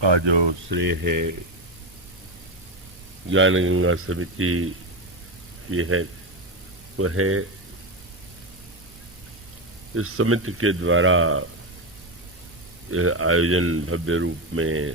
का जो श्रेय है ज्ञान गंगा समिति की है, वह है इस समिति के द्वारा यह आयोजन भव्य रूप में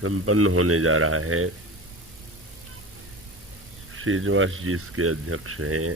संपन्न होने जा रहा है। श्रीनिवास जी इसके अध्यक्ष हैं।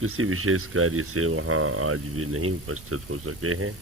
किसी विशेष कार्य से वहां आज भी नहीं उपस्थित हो सके हैं।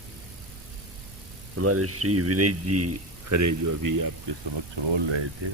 हमारे श्री विनय जी खरे जो अभी आपके समक्ष बोल रहे थे,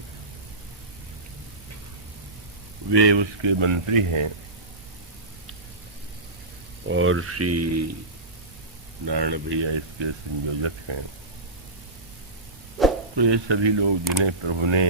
वे उसके मंत्री हैं और श्री नारायण भैया इसके संयोजक हैं। तो ये सभी लोग जिन्हें प्रभु ने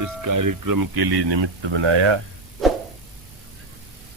इस कार्यक्रम के लिए निमित्त बनाया,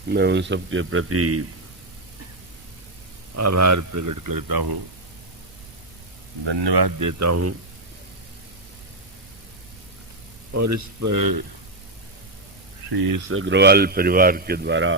मैं उन सब के प्रति आभार प्रकट करता हूं, धन्यवाद देता हूं। और इस पर श्री अग्रवाल परिवार के द्वारा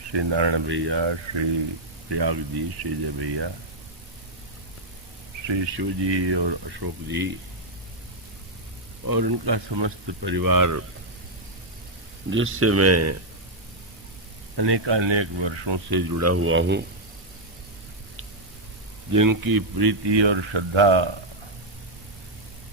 श्री नारायण भैया, श्री त्याग जी, श्री जय भैया, श्री शिव जी और अशोक जी और उनका समस्त परिवार, जिससे मैं अनेकानेक वर्षों से जुड़ा हुआ हूं, जिनकी प्रीति और श्रद्धा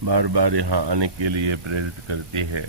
बार बार यहां आने के लिए प्रेरित करती है।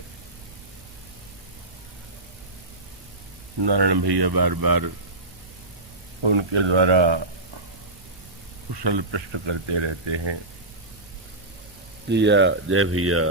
नारायण भैया बार बार उनके द्वारा कुशल प्रश्न करते रहते हैं। जय भैया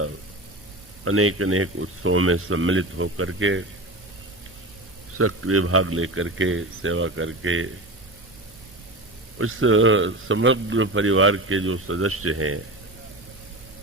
अनेक अनेक उत्सवों में सम्मिलित होकर के, सक्रिय भाग लेकर के, सेवा करके उस समग्र परिवार के जो सदस्य हैं,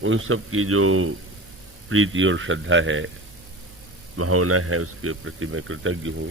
उन सब की जो प्रीति और श्रद्धा है, भावना है, उसके प्रति मैं कृतज्ञ हूँ।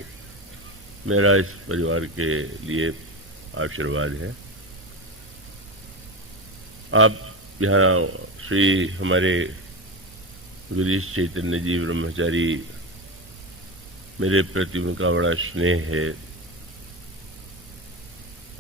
मेरा इस परिवार के लिए आशीर्वाद है। आप यहाँ श्री हमारे गिरीश चैतन्य जी ब्रह्मचारी, मेरे प्रति उनका बड़ा स्नेह है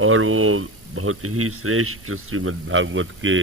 और वो बहुत ही श्रेष्ठ श्रीमद् भागवत के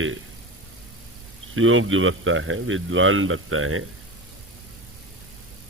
सुयोग्य वक्ता है, विद्वान वक्ता है।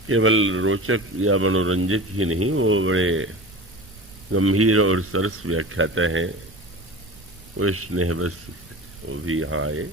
केवल रोचक या मनोरंजक ही नहीं, वो बड़े गंभीर और सरस व्याख्याता है। वो स्नेह बस वो भी यहाँ आए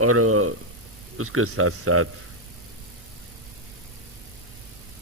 और उसके साथ साथ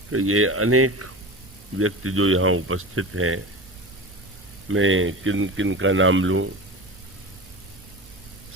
कि ये अनेक व्यक्ति जो यहाँ उपस्थित हैं, मैं किन किन का नाम लूं।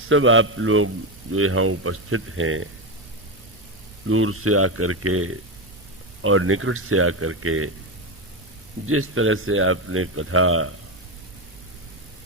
सब आप लोग जो यहाँ उपस्थित हैं, दूर से आकर के और निकट से आकर के जिस तरह से आपने कथा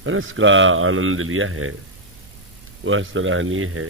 रस का आनंद लिया है, वह सराहनीय है।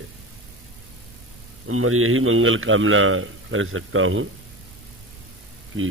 मैं यही मंगल कामना कर सकता हूं कि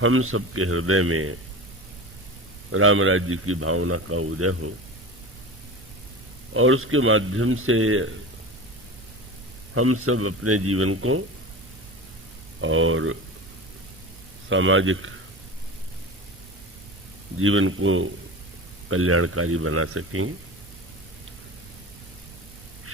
हम सबके हृदय में राम राज्य की भावना का उदय हो और उसके माध्यम से हम सब अपने जीवन को और सामाजिक जीवन को कल्याणकारी बना सकें।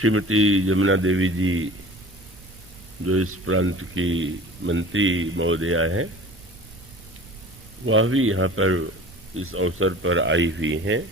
श्रीमती यमुना देवी जी जो इस प्रांत की मंत्री महोदया है, वह भी यहाँ पर इस अवसर पर आई हुई हैं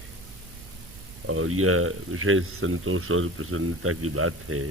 और यह विशेष संतोष और प्रसन्नता की बात है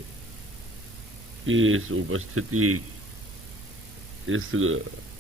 कि इस उपस्थिति, इस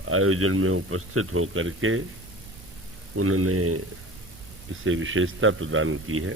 आयोजन में उपस्थित होकर के उन्होंने इसे विशेषता प्रदान की है।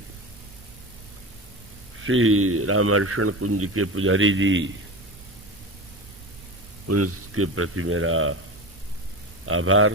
श्री रामहर्षण कुंज के पुजारी जी, उसके प्रति मेरा आभार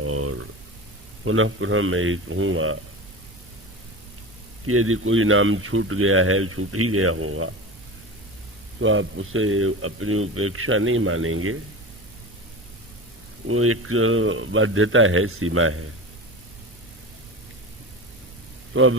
और पुनः पुनः मैं ये कहूँगा कि यदि कोई नाम छूट गया है, छूट ही गया होगा, तो आप उसे अपनी उपेक्षा नहीं मानेंगे। वो एक बाध्यता है, सीमा है। तो अब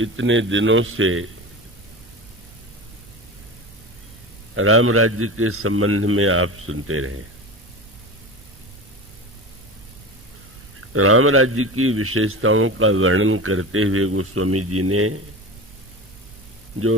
इतने दिनों से राम राज्य के संबंध में आप सुनते रहे। राम राज्य की विशेषताओं का वर्णन करते हुए गोस्वामी जी ने जो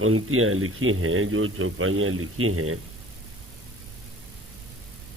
पंक्तियां लिखी हैं, जो चौपाइयां लिखी हैं,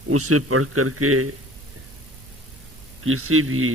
उसे पढ़ करके किसी भी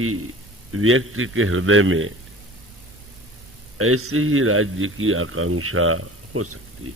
व्यक्ति के हृदय में ऐसे ही राज्य की आकांक्षा हो सकती है।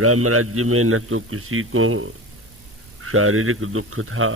राम राज्य में न तो किसी को शारीरिक दुख था,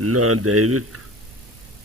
न दैविक,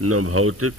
न भौतिक,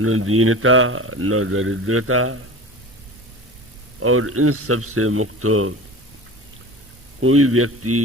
न दीनता, न दरिद्रता, और इन सब से मुक्त कोई व्यक्ति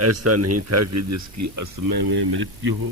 ऐसा नहीं था कि जिसकी असमय में मृत्यु हो।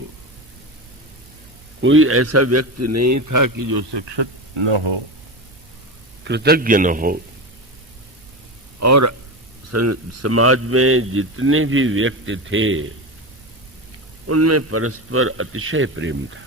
कोई ऐसा व्यक्ति नहीं था कि जो शिक्षित न हो, कृतज्ञ न हो, और समाज में जितने भी व्यक्ति थे उनमें परस्पर अतिशय प्रेम था।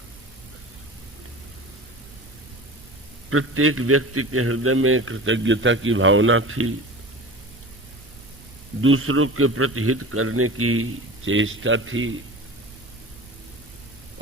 प्रत्येक व्यक्ति के हृदय में कृतज्ञता की भावना थी, दूसरों के प्रति हित करने की चेष्टा थी,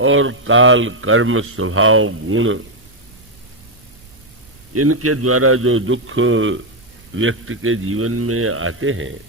और काल, कर्म, स्वभाव, गुण, इनके द्वारा जो दुख व्यक्ति के जीवन में आते हैं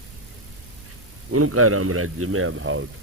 उनका राम राज्य में अभाव था।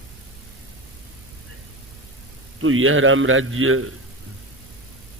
तो यह राम राज्य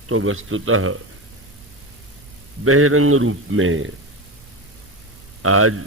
तो वस्तुतः बहिरंग रूप में आज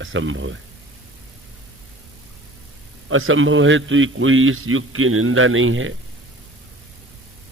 असंभव है। असंभव है तो कोई इस युग की निंदा नहीं है।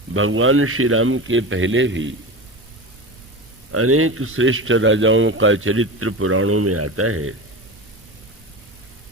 भगवान श्री राम के पहले भी अनेक श्रेष्ठ राजाओं का चरित्र पुराणों में आता है।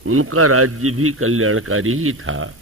उनका राज्य भी कल्याणकारी ही था,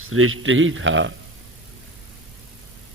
श्रेष्ठ ही था,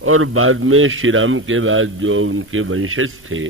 और बाद में श्री राम के बाद जो उनके वंशज थे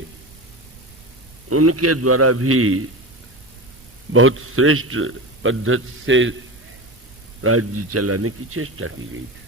उनके द्वारा भी बहुत श्रेष्ठ पद्धति से राज्य चलाने की चेष्टा की गई थी।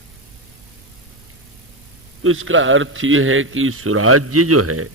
तो इसका अर्थ यह है कि स्वराज्य जो है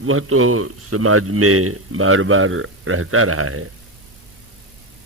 वह तो समाज में बार बार रहता रहा है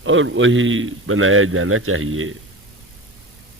और वही बनाया जाना चाहिए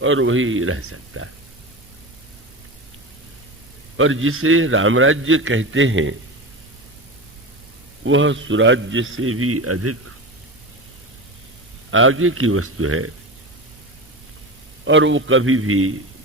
और वही रह सकता है। और जिसे रामराज्य कहते हैं वह स्वराज्य से भी अधिक आगे की वस्तु है, और वो कभी भी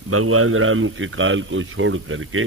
भगवान राम के काल को छोड़ करके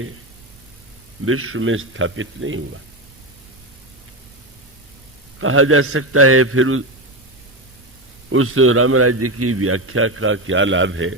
विश्व में स्थापित नहीं हुआ। कहा जा सकता है फिर उस रामराज्य की व्याख्या का क्या लाभ है?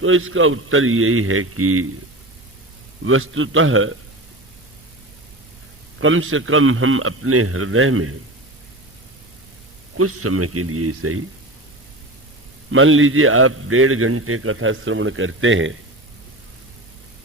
तो इसका उत्तर यही है कि वस्तुतः कम से कम हम अपने हृदय में कुछ समय के लिए सही, मान लीजिए आप 1.5 घंटे कथा श्रवण करते हैं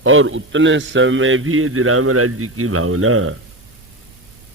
और उतने समय भी यदि राम राज्य की भावना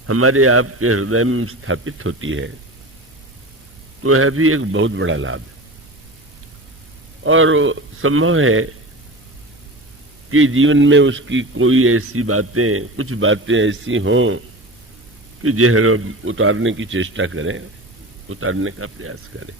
हमारे आपके हृदय में स्थापित होती है तो यह भी एक बहुत बड़ा लाभ है। और संभव है कि जीवन में उसकी कोई ऐसी बातें, कुछ बातें ऐसी हों कि जहर उतारने की चेष्टा करें, उतारने का प्रयास करें।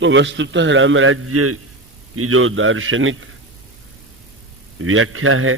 तो वस्तुतः रामराज्य की जो दार्शनिक व्याख्या है,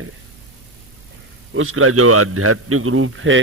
उसका जो आध्यात्मिक रूप है,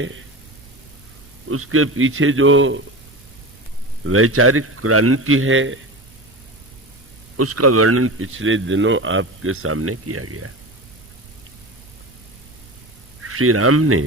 उसके पीछे जो वैचारिक क्रांति है, उसका वर्णन पिछले दिनों आपके सामने किया गया। श्री राम ने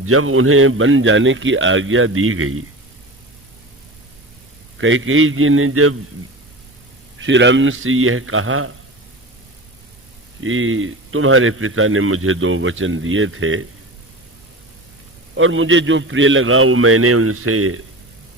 जब उन्हें बन जाने की आज्ञा दी गई, कैकेयी जी ने जब श्री राम से यह कहा कि तुम्हारे पिता ने मुझे 2 वचन दिए थे और मुझे जो प्रिय लगा वो मैंने उनसे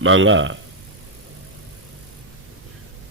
मांगा,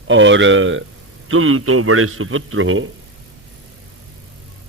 और तुम तो बड़े सुपुत्र हो,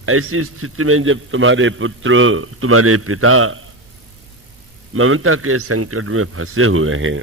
ऐसी स्थिति में जब तुम्हारे पुत्र, तुम्हारे पिता ममता के संकट में फंसे हुए हैं,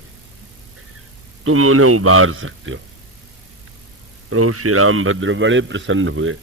तुम उन्हें उबार सकते हो। प्रभु श्री रामभद्र बड़े प्रसन्न हुए।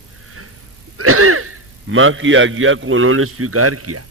मां की आज्ञा को उन्होंने स्वीकार किया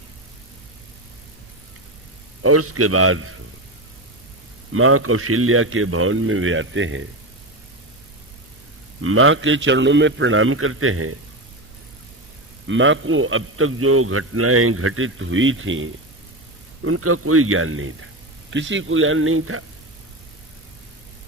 और उसके बाद मां कौशल्या के भवन में वे आते हैं, मां के चरणों में प्रणाम करते हैं। मां को अब तक जो घटनाएं घटित हुई थीं, उनका कोई ज्ञान नहीं था, किसी को ज्ञान नहीं था,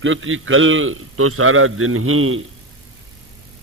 क्योंकि कल तो सारा दिन ही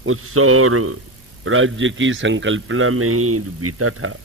उत्सव और राज्य की संकल्पना में ही बीता था।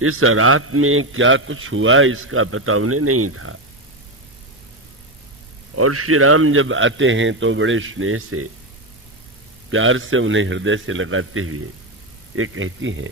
इस रात में क्या कुछ हुआ इसका पता उन्हें नहीं था। और श्री राम जब आते हैं तो बड़े स्नेह से, प्यार से उन्हें हृदय से लगाते हुए ये कहती हैं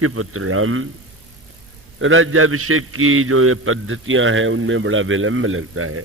कि पुत्र राम, राज्याभिषेक की जो ये पद्धतियां हैं उनमें बड़ा विलंब लगता है,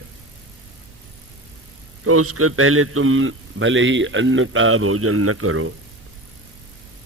तो उसके पहले तुम भले ही अन्न का भोजन न करो,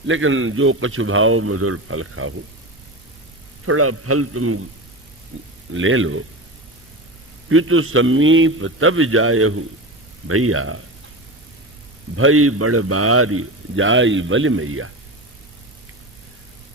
लेकिन जो कुछ भाव मधुर फल खाओ, थोड़ा फल तुम ले लो। पितु समीप तब जायहु भैया, भई बड़ बारी जाई बलि मैया।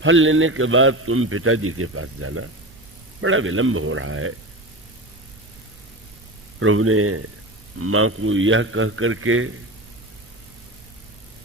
फल लेने के बाद तुम पिताजी के पास जाना, बड़ा विलंब हो रहा है। प्रभु ने मां को यह कह करके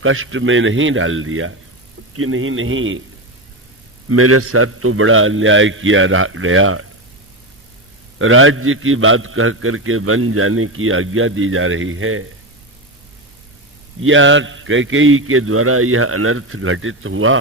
कष्ट में नहीं डाल दिया कि नहीं, मेरे साथ तो बड़ा अन्याय किया गया, राज्य की बात कह करके वन जाने की आज्ञा दी जा रही है, यह कैकेयी के द्वारा यह अनर्थ घटित हुआ,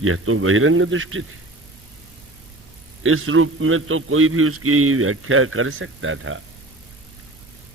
यह तो बहिरंग दृष्टि थी। इस रूप में तो कोई भी उसकी व्याख्या कर सकता था,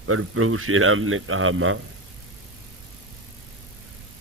पर प्रभु श्री राम ने कहा, मां,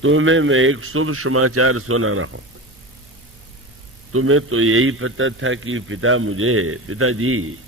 तुम्हें मैं एक शुभ समाचार सुना रहा हूं। तुम्हें तो यही पता था कि पिताजी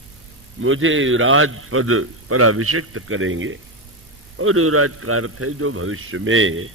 मुझे युवराज पद पर अभिषिक्त करेंगे, और युवराज का अर्थ है जो भविष्य में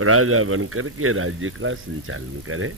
राजा बनकर के राज्य का संचालन करे,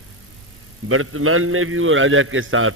वर्तमान में भी वो राजा के साथ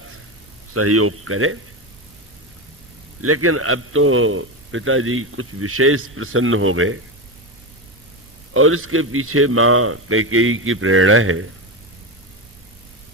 सहयोग करे। लेकिन अब तो पिताजी कुछ विशेष प्रसन्न हो गए, और इसके पीछे मां कैकेयी की प्रेरणा है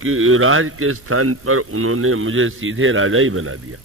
कि युवराज के स्थान पर उन्होंने मुझे सीधे राजा ही बना दिया।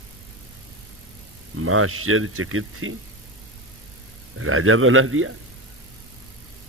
मां आश्चर्यचकित थी, राजा बना दिया?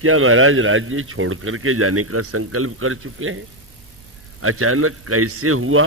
क्या महाराज राज्य छोड़ करके जाने का संकल्प कर चुके हैं? अचानक कैसे हुआ?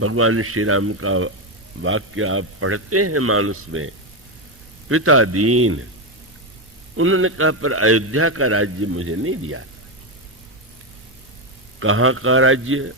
भगवान श्री राम का वाक्य आप पढ़ते हैं मानस में, पिता दीन। उन्होंने कहा, पर अयोध्या का राज्य मुझे नहीं दिया। कहां का राज्य?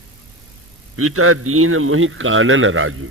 पिता दीन मुहि कानन राजू।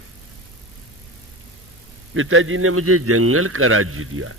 पिताजी ने मुझे जंगल का राज्य दिया।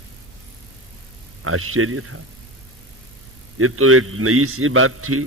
आश्चर्य था, ये तो एक नई सी बात थी।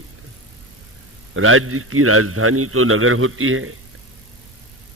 राज्य की राजधानी तो नगर होती है,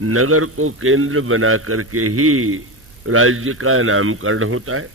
नगर को केंद्र बना करके ही राज्य का नामकरण होता है।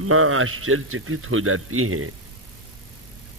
मां आश्चर्यचकित हो जाती है,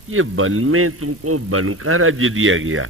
ये वन में तुमको वन का राज्य दिया गया,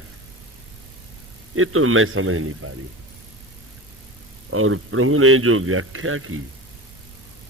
ये तो मैं समझ नहीं पा रही। और प्रभु ने जो व्याख्या की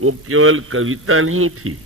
वो केवल कविता नहीं थी,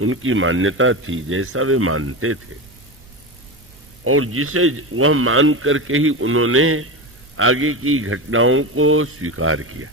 उनकी मान्यता थी, जैसा वे मानते थे, और जिसे वह मान करके ही उन्होंने आगे की घटनाओं को स्वीकार किया।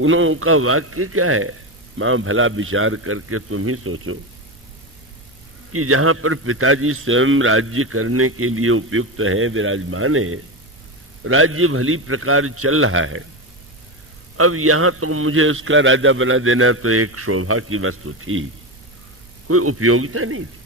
उनका वाक्य क्या है? मां, भला विचार करके तुम ही सोचो कि जहां पर पिताजी स्वयं राज्य करने के लिए उपयुक्त है, विराजमान है, राज्य भली प्रकार चल रहा है, अब यहां तो मुझे उसका राजा बना देना तो एक शोभा की वस्तु थी, कोई उपयोगिता नहीं थी।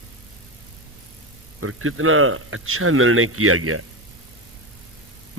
पर कितना अच्छा निर्णय किया गया।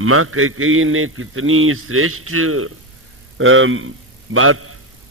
मां कैकेयी ने कितनी श्रेष्ठ बात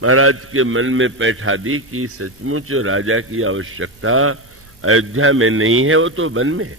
महाराज के मन में बैठा दी कि सचमुच राजा की आवश्यकता अयोध्या में नहीं है, वो तो वन में है।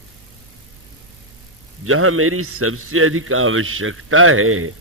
जहां मेरी सबसे अधिक आवश्यकता है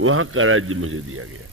वहां का राज्य मुझे दिया गया।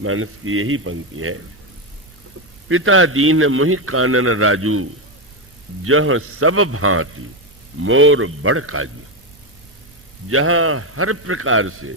मानस की यही पंक्ति है, पिता दीन मुहि कानन राजू, जह सब भांति मोर बड़ काजू। जहां हर प्रकार से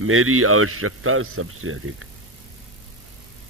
मेरी आवश्यकता सबसे अधिक है।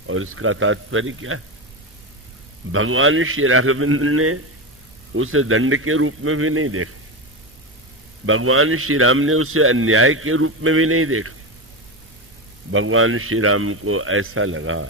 और इसका तात्पर्य क्या है? भगवान श्री राघवेंद्र ने उसे दंड के रूप में भी नहीं देखा, भगवान श्री राम ने उसे अन्याय के रूप में भी नहीं देखा। भगवान श्री राम को ऐसा लगा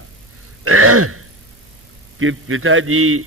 कि पिताजी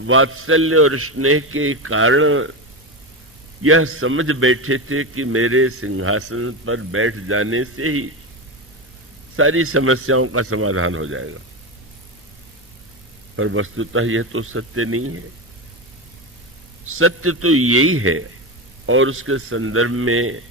वात्सल्य और स्नेह के कारण यह समझ बैठे थे कि मेरे सिंहासन पर बैठ जाने से ही सारी समस्याओं का समाधान हो जाएगा, पर वस्तुतः यह तो सत्य नहीं है। सत्य तो यही है, और उसके संदर्भ में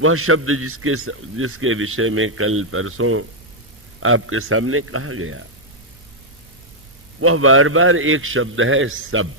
वह शब्द जिसके विषय में कल परसों आपके सामने कहा गया, वह बार बार एक शब्द है, सब।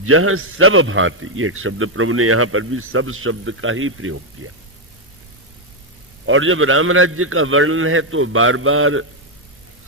जहां सब भांति, एक शब्द प्रभु ने यहां पर भी सब शब्द का ही प्रयोग किया। और जब राम राज्य का वर्णन है तो बार बार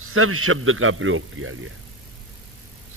सब शब्द का प्रयोग किया गया।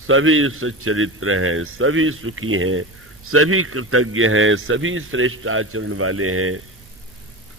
सभी सच्चरित्र हैं, सभी सुखी हैं, सभी कृतज्ञ हैं, सभी श्रेष्ठ आचरण वाले हैं,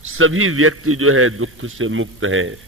सभी व्यक्ति जो है दुख से मुक्त है।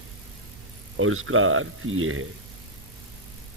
और इसका अर्थ ये है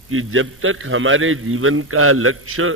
कि जब तक हमारे जीवन का लक्ष्य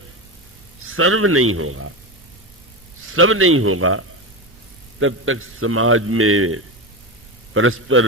सर्व नहीं होगा, सब नहीं होगा, तब तक समाज में परस्पर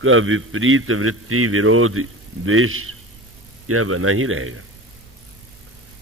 का विपरीत वृत्ति, विरोध, द्वेष यह बना ही रहेगा,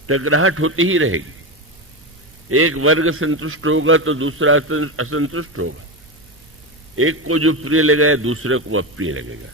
टकराहट होती ही रहेगी। एक वर्ग संतुष्ट होगा तो दूसरा असंतुष्ट होगा, एक को जो प्रिय लगेगा दूसरे को अप्रिय लगेगा।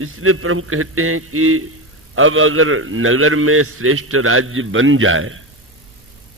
इसलिए प्रभु कहते हैं कि अब अगर नगर में श्रेष्ठ राज्य बन जाए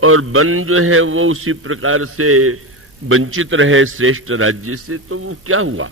और वन जो है वो उसी प्रकार से वंचित रहे श्रेष्ठ राज्य से, तो वो क्या हुआ?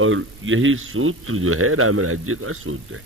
और यही सूत्र जो है राम राज्य का सूत्र है।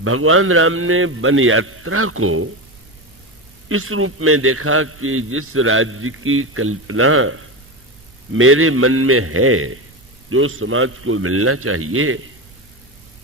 भगवान राम ने वन यात्रा को इस रूप में देखा कि जिस राज्य की कल्पना मेरे मन में है, जो समाज को मिलना चाहिए,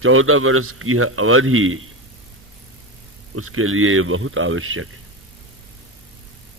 14 वर्ष की अवधि उसके लिए बहुत आवश्यक है।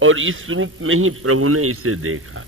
और इस रूप में ही प्रभु ने इसे देखा।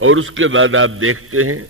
और उसके बाद आप देखते हैं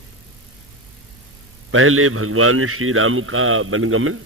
पहले भगवान श्री राम का वनगमन,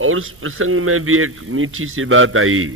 और उस प्रसंग में भी एक मीठी सी बात आई।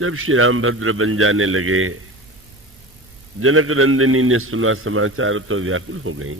जब श्री रामभद्र बन जाने लगे, जनक नंदिनी ने सुना समाचार तो व्याकुल हो गई।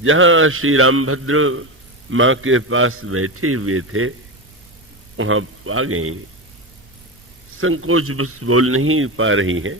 जहां श्री रामभद्र मां के पास बैठे हुए थे वहां आ गई, संकोच बस बोल नहीं पा रही है।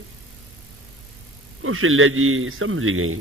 कौशल्या जी समझ गई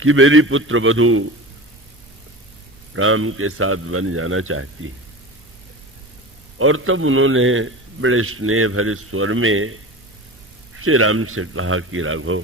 कि मेरी पुत्र वधू राम के साथ बन जाना चाहती है। और तब उन्होंने बड़े स्नेह भरे स्वर में श्री राम से कहा कि राघव,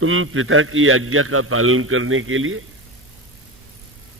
तुम पिता की आज्ञा का पालन करने के लिए,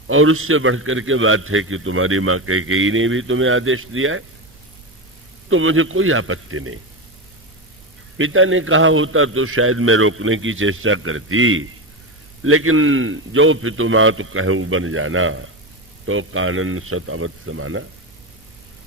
और उससे बढ़कर के बात है कि तुम्हारी मां कैकेयी ने भी तुम्हें आदेश दिया है, तो मुझे कोई आपत्ति नहीं। पिता ने कहा होता तो शायद मैं रोकने की चेष्टा करती, लेकिन जो पितु मात कहूं बन जाना, तो कानन सत अवत समाना।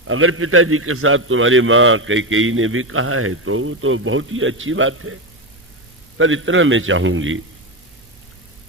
अगर पिताजी के साथ तुम्हारी मां कैकेयी ने भी कहा है तो बहुत ही अच्छी बात है, पर इतना मैं चाहूंगी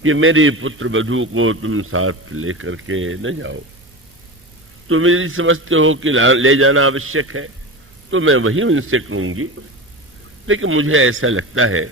कि मेरी पुत्र वधू को तुम साथ लेकर के न जाओ। तुम यदि समझते हो कि ले जाना आवश्यक है तो मैं वही उनसे कहूंगी, लेकिन मुझे ऐसा लगता है।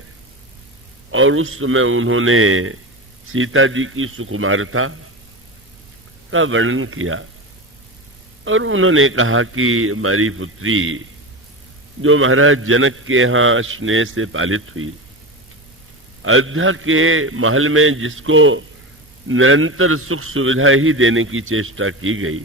और उस समय उन्होंने सीता जी की सुकुमारता का वर्णन किया, और उन्होंने कहा कि हमारी पुत्री जो महाराज जनक के यहाँ स्नेह से पालित हुई, अयोध्या के महल में जिसको निरंतर सुख सुविधा ही देने की चेष्टा की गई,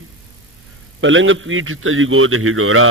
पलंग पीठ तज गोद हिडोरा,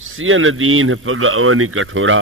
सियन दीन पग अवनि कठोरा,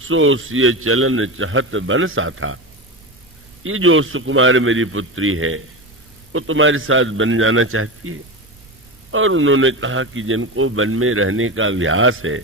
सो सिय चलन चहत बन सा था। ये जो सुकुमार मेरी पुत्री है वो तुम्हारे साथ बन जाना चाहती है। और उन्होंने कहा कि जिनको वन में रहने का अभ्यास है,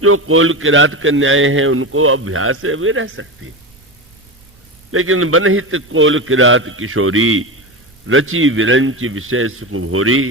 जो कोल किरात कन्याएं हैं उनको अभ्यास है, वे रह सकती, लेकिन बनहित कोल किरात किशोरी, रची विरंच विषय सुख भोरी।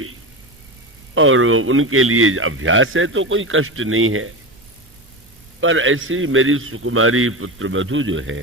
और उनके लिए अभ्यास है तो कोई कष्ट नहीं है। पर ऐसी मेरी सुकुमारी पुत्रवधू जो है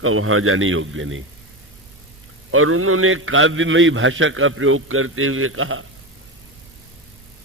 का वहां जाने योग्य नहीं। और उन्होंने काव्यमयी भाषा का प्रयोग करते हुए कहा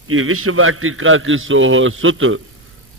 कि विश्ववाटिका की सोह सुत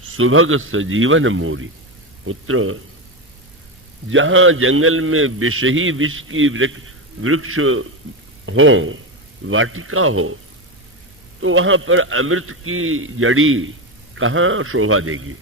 सुभग सजीवन मोरी। पुत्र, जहां जंगल में विष ही विष की वृक्ष हो, वाटिका हो, तो वहां पर अमृत की जड़ी कहां शोभा देगी।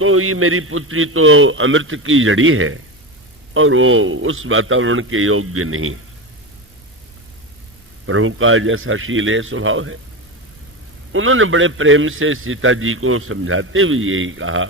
तो ये मेरी पुत्री तो अमृत की जड़ी है और वो उस वातावरण के योग्य नहीं। प्रभु का जैसा शील है, स्वभाव है। उन्होंने बड़े प्रेम से सीता जी को समझाते हुए यही कहा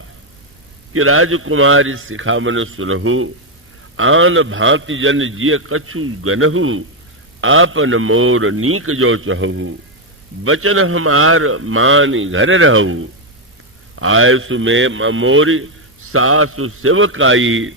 कि राजकुमारी सिखामन सुनहु, आन भांति जन जिय कछु गनहु, आपन मोर नीक जो चहु, बचन हमार मान घर रहु, आयसु में मोरी सासु सेवकाई,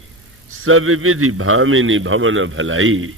सब विधि भामिनी भवन भलाई।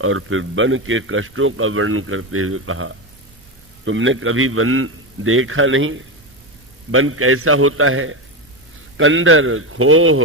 और फिर वन के कष्टों का वर्णन करते हुए कहा, तुमने कभी वन देखा नहीं? वन कैसा होता है? कंदर, खोह,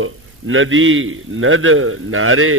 नदी, नद, नारे,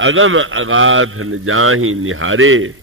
अगम अगाध न जाहि निहारे,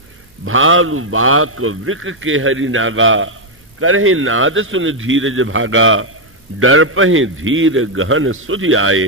भालु बाक वृक के हरि नागा, करहि नाद सुन धीरज भागा, डरपहि धीर गहन सुधि आए,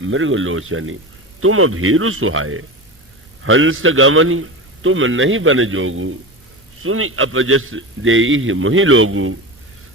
मृग लोचनी तुम भीरु सुहाए, हंस गमनी तुम नहीं बन जोगु, सुनि अपजस देई मुहि लोगु,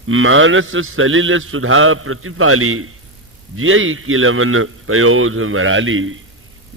मानस सलिल सुधा प्रतिपाली, जियई किलवन पयोध मराली,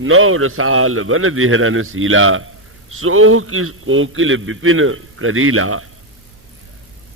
नौ रसाल वन विहरन सीला, सोह की कोकिल विपिन करीला,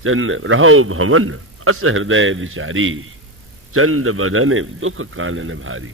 चंद रहो भवन अस हृदय विचारी, चंद बदन दुख कानन भारी।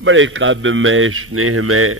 बड़े काव्य में, स्नेह में,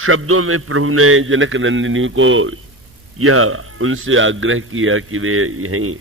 शब्दों में प्रभु ने जनक नंदिनी को यह उनसे आग्रह किया कि वे यहीं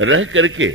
रह करके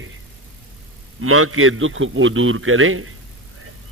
मां के दुख को दूर करें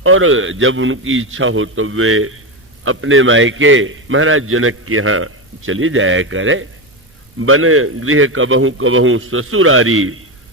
और जब उनकी इच्छा हो तो वे अपने मायके महाराज जनक के यहाँ चली जाया करें। बन गृह कबहू कबहू ससुरारी,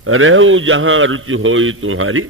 रहू जहां रुचि होई तुम्हारी।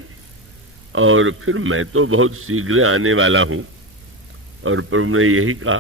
और फिर मैं तो बहुत शीघ्र आने वाला हूं। और प्रभु ने यही कहा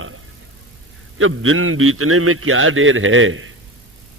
कि दिन बीतने में क्या देर है।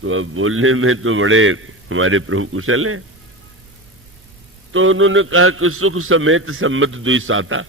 तो अब बोलने में तो बड़े हमारे प्रभु कुशल हैं। तो उन्होंने कहा कि सुख समेत सम्मत दुई साता,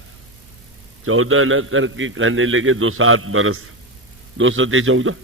14 न करके कहने लगे 2-7 बरस, 2 सते 14।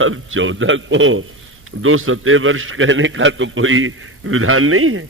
अब 14 को 2 सते वर्ष कहने का तो कोई विधान नहीं है,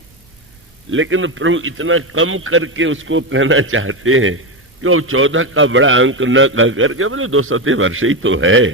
लेकिन प्रभु इतना कम करके उसको कहना चाहते हैं कि वो 14 का बड़ा अंक न कह करके बोले 2 सते वर्ष ही तो है,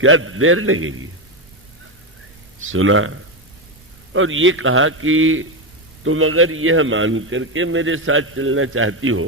क्या देर लगेगी। सुना और ये कहा कि तुम अगर यह मान करके मेरे साथ चलना चाहती हो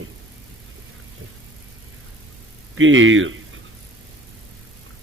कि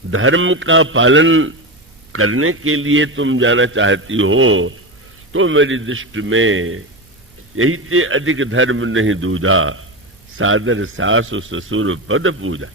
धर्म का पालन करने के लिए तुम जाना चाहती हो, तो मेरी दृष्टि में यही ते अधिक धर्म नहीं दूजा, सादर सासु ससुर पद पूजा।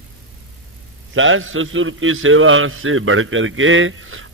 सास ससुर की सेवा से बढ़ करके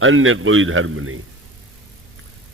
अन्य कोई धर्म नहीं।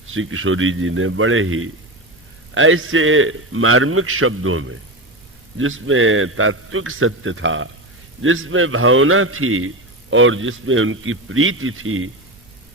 श्री किशोरी जी ने बड़े ही ऐसे मार्मिक शब्दों में, जिसमें तात्विक सत्य था, जिसमें भावना थी और जिसमें उनकी प्रीति थी,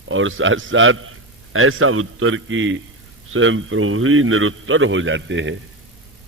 और साथ साथ ऐसा उत्तर की स्वयं प्रभु ही निरुत्तर हो जाते हैं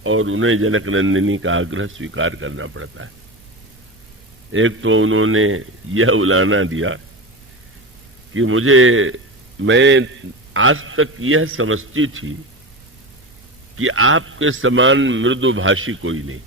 और उन्हें जनक नंदिनी का आग्रह स्वीकार करना पड़ता है। एक तो उन्होंने यह उलाना दिया कि मैं आज तक यह समझती थी कि आपके समान मृदुभाषी कोई नहीं,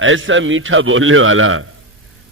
ऐसा मीठा बोलने वाला।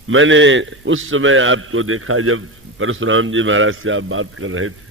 मैंने उस समय आपको देखा जब परशुराम जी महाराज से आप बात कर रहे थे,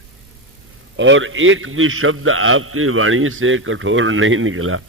और एक भी शब्द आपकी वाणी से कठोर नहीं निकला।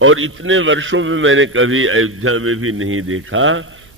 और इतने वर्षों में मैंने कभी अयोध्या में भी नहीं देखा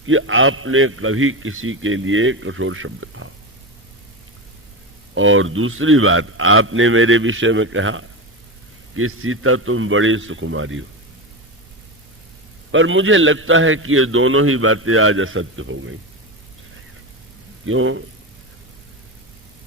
कि आपने कभी किसी के लिए कठोर शब्द कहा। और दूसरी बात, आपने मेरे विषय में कहा कि सीता तुम बड़ी सुकुमारी हो, पर मुझे लगता है कि ये दोनों ही बातें आज असत्य हो गई। क्यों?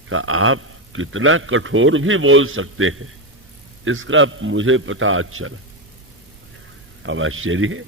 कि आप कितना कठोर भी बोल सकते हैं, इसका मुझे पता आज चला। अब आश्चर्य है,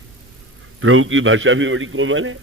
प्रभु की भाषा भी बड़ी कोमल है,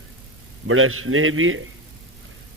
बड़ा स्नेह भी है,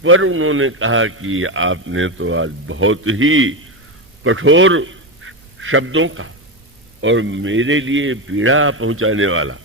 पर उन्होंने कहा कि आपने तो आज बहुत ही कठोर शब्दों का और मेरे लिए पीड़ा पहुंचाने वाला,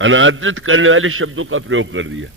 अनादृत करने वाले शब्दों का प्रयोग कर दिया।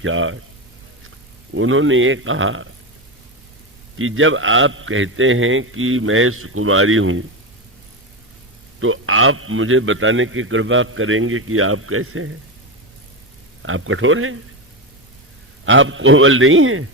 क्या? उन्होंने ये कहा कि जब आप कहते हैं कि मैं सुकुमारी हूं, तो आप मुझे बताने की कृपा करेंगे कि आप कैसे हैं? आप कठोर हैं, आप कोमल नहीं हैं।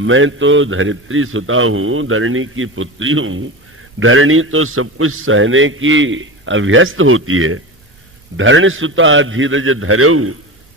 मैं तो धरित्री सुता हूं, धरणी की पुत्री हूं। धरणी तो सब कुछ सहने की अभ्यस्त होती है। धरणी सुता धीरज धर्यऊ,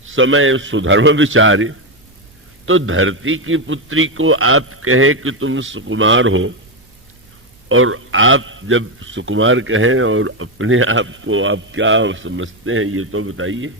समय सुधर्म विचारे। तो धरती की पुत्री को आप कहें कि तुम सुकुमार हो, और आप जब सुकुमार कहें और अपने आप को आप क्या समझते हैं ये तो बताइए।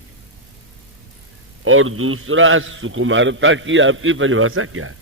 और दूसरा, सुकुमारता की आपकी परिभाषा क्या है?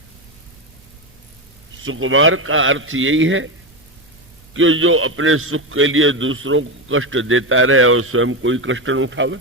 सुकुमार का अर्थ यही है कि जो अपने सुख के लिए दूसरों को कष्ट देता रहे और स्वयं कोई कष्ट न उठावे।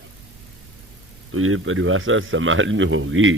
तो ये परिभाषा समाज में होगी,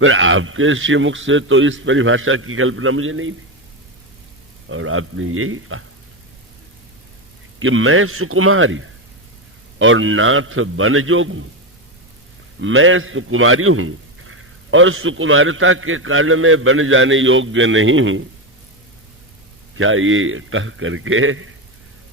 पर आपके श्रीमुख से तो इस परिभाषा की कल्पना मुझे नहीं थी। और आपने यही कहा कि मैं सुकुमारी और नाथ बनजोग हूं। मैं सुकुमारी हूं और सुकुमारता के कारण मैं बन जाने योग्य नहीं हूं। क्या ये कह करके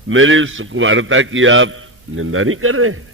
मेरी सुकुमारता की आप निंदा नहीं कर रहे हैं?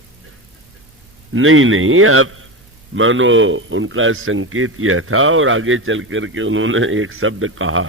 नहीं, आप मानो उनका संकेत यह था, और आगे चल करके उन्होंने एक शब्द कहा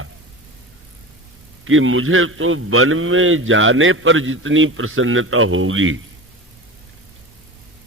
कि मुझे तो वन में जाने पर जितनी प्रसन्नता होगी,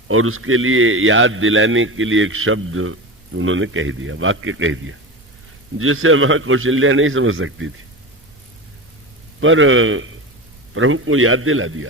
और उसके लिए याद दिलाने के लिए एक शब्द उन्होंने कह दिया, वाक्य कह दिया, जिसे मां कौशल्या नहीं समझ सकती थी, पर प्रभु को याद दिला दिया।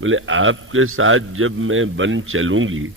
बोले, आपके साथ जब मैं वन चलूंगी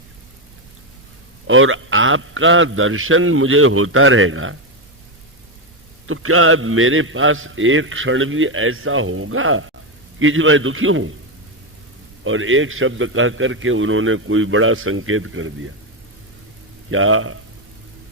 और आपका दर्शन मुझे होता रहेगा, तो क्या मेरे पास एक क्षण भी ऐसा होगा कि जो मैं दुखी हूं? और एक शब्द कह करके उन्होंने कोई बड़ा संकेत कर दिया। क्या?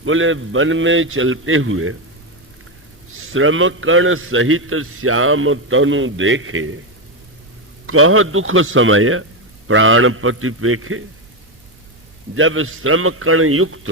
बोले, वन में चलते हुए श्रम कण सहित श्याम तनु देखे, कह दुख समय प्राणपति पेखे। जब श्रम कण युक्त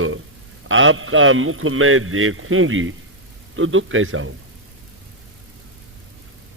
आपका मुख मैं देखूंगी तो दुख कैसा होगा?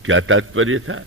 क्या तात्पर्य था?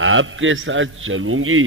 आपके साथ चलूंगी,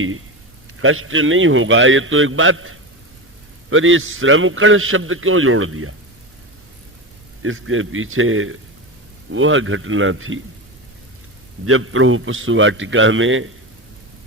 कष्ट नहीं होगा, ये तो एक बात, पर ये श्रम कण शब्द क्यों जोड़ दिया? इसके पीछे वह घटना थी जब प्रभु पशु वाटिका में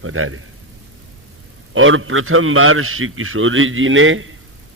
पधारे और प्रथम बार श्री किशोरी जी ने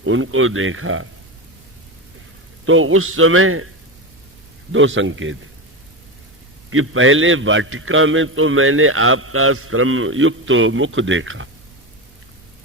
उनको देखा, तो उस समय दो संकेत कि पहले वाटिका में तो मैंने आपका श्रम युक्त मुख देखा,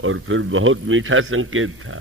और फिर बहुत मीठा संकेत था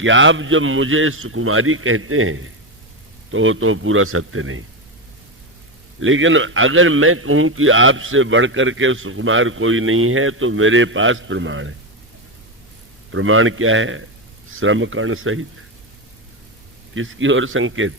कि आप जब मुझे सुकुमारी कहते हैं तो पूरा सत्य नहीं, लेकिन अगर मैं कहूं कि आपसे बढ़कर के सुकुमार कोई नहीं है तो मेरे पास प्रमाण है। प्रमाण क्या है? श्रम कण सहित। किसकी ओर संकेत?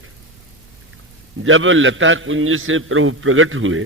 जब लता कुंज से प्रभु प्रकट हुए,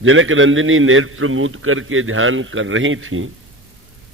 जनक नंदिनी नेत्र मूद करके ध्यान कर रही थी,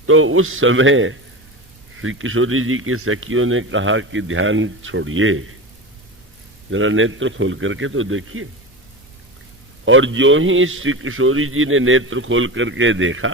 तो उस समय श्री किशोरी जी की सखियों ने कहा कि ध्यान छोड़िए, जरा नेत्र खोल करके तो देखिए। और जो ही श्री किशोरी जी ने नेत्र खोल करके देखा,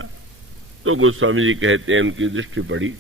तो गोस्वामी जी कहते हैं उनकी दृष्टि पड़ी,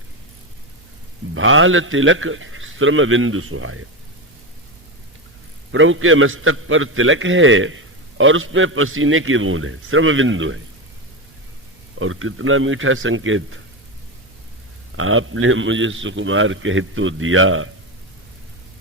भाल तिलक श्रम बिंदु सुहाय। प्रभु के मस्तक पर तिलक है और उसमें पसीने की बूंद है, श्रम बिंदु है। और कितना मीठा संकेत! आपने मुझे सुकुमार कह तो दिया,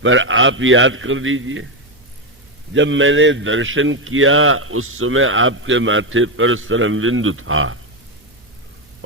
पर आप याद कर लीजिए, जब मैंने दर्शन किया उस समय आपके माथे पर श्रम बिंदु था।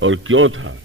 और क्यों था?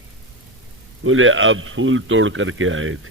बोले, आप फूल तोड़ करके आए थे,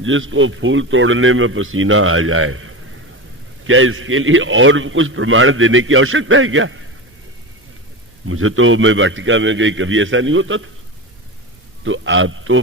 जिसको फूल तोड़ने में पसीना आ जाए, क्या इसके लिए और कुछ प्रमाण देने की आवश्यकता है क्या? मुझे तो, मैं वाटिका में गई, कभी ऐसा नहीं होता था। तो आप तो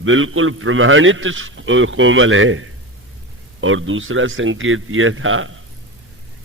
बिल्कुल प्रमाणित कोमल है। और दूसरा संकेत यह था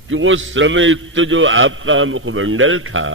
कि वो श्रमयुक्त जो आपका मुखमंडल था,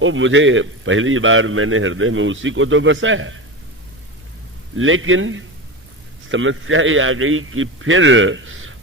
वो मुझे पहली बार मैंने हृदय में उसी को तो बसाया, लेकिन समस्या ये आ गई कि फिर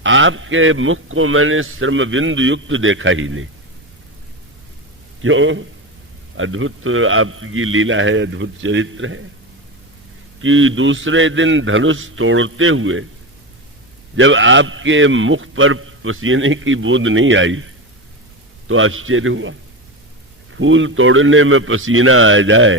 आपके मुख को मैंने श्रम बिंदु युक्त देखा ही नहीं। क्यों? अद्भुत आपकी लीला है, अद्भुत चरित्र है कि दूसरे दिन धनुष तोड़ते हुए जब आपके मुख पर पसीने की बूंद नहीं आई तो आश्चर्य हुआ। फूल तोड़ने में पसीना आ जाए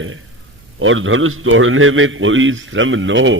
और धनुष तोड़ने में कोई श्रम न हो,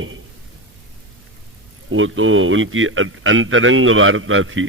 वो तो उनकी अंतरंग वार्ता थी।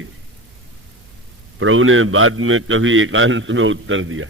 प्रभु ने बाद में कभी एकांत में उत्तर दिया,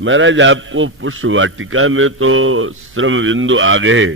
महाराज आपको पुष्प वाटिका में तो श्रम बिंदु आ गए,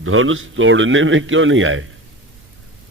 धनुष तोड़ने में क्यों नहीं आए?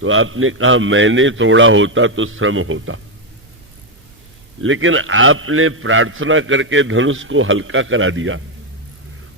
तो आपने कहा मैंने तोड़ा होता तो श्रम होता, लेकिन आपने प्रार्थना करके धनुष को हल्का करा दिया,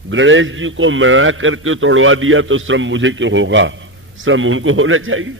गणेश जी को मना करके तोड़वा दिया, तो श्रम मुझे क्यों होगा? श्रम उनको होना चाहिए।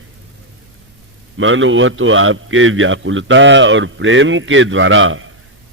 मानो वह तो आपके व्याकुलता और प्रेम के द्वारा,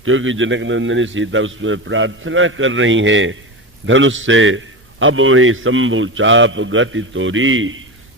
क्योंकि जनक नंदिनी सीता उसमें प्रार्थना कर रही हैं धनुष से, अब वही शंभु चाप गति तोरी,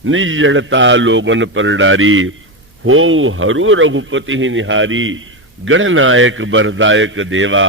निज जड़ता लोगन पर डारी, हो हरु रघुपति ही निहारी, गणनायक बरदायक देवा,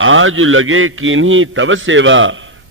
आज लगे किन्हीं तब सेवा,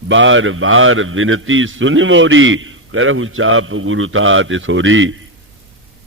बार बार विनती सुनि मोरी, करहु चाप गुरुता तिथोरी।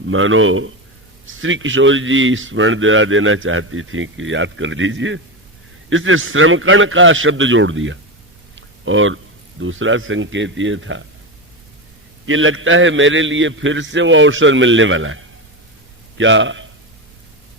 मानो श्री किशोर जी स्मरण दिला देना चाहती थी कि याद कर लीजिए, इसने श्रमकण का शब्द जोड़ दिया। और दूसरा संकेत ये था कि लगता है मेरे लिए फिर से वो अवसर मिलने वाला है। क्या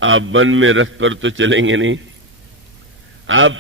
आप वन में रथ पर तो चलेंगे नहीं, आप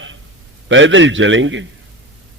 पैदल चलेंगे,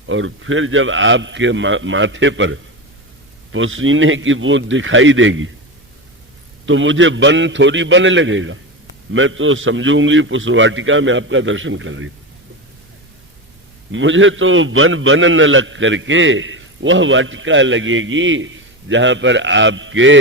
और फिर जब आपके माथे पर पसीने की बूंद दिखाई देगी तो मुझे वन थोड़ी बन लगेगा, मैं तो समझूंगी पुष्प वाटिका में आपका दर्शन कर रही हूं। मुझे तो वन बन न लग करके वह वाटिका लगेगी जहां पर आपके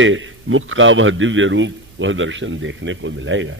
मुख का वह दिव्य रूप, वह दर्शन देखने को मिलेगा।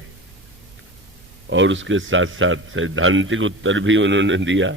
और उसके साथ साथ सैद्धांतिक उत्तर भी उन्होंने दिया।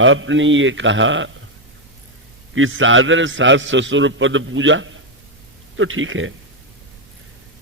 आपने ये कहा कि सादर सास ससुर पद पूजा, तो ठीक है,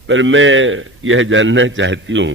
पर मैं यह जानना चाहती हूं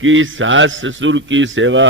कि सास ससुर की सेवा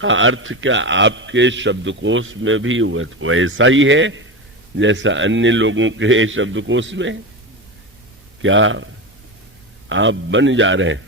का अर्थ क्या आपके शब्दकोश में भी वैसा ही है जैसा अन्य लोगों के शब्दकोश में? क्या आप बन जा रहे हैं?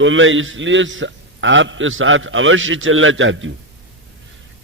तो मैं इसलिए आपके साथ अवश्य चलना चाहती हूं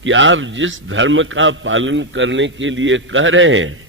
कि आप जिस धर्म का पालन करने के लिए कह रहे हैं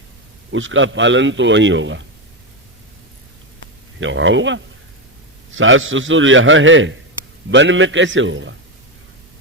उसका पालन तो वहीं होगा, यहां होगा। सास ससुर यहां है, वन में कैसे होगा?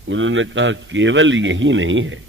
उन्होंने कहा केवल यही नहीं है,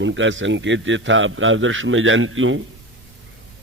उनका संकेत ये था, आपका आदर्श में जानती हूं।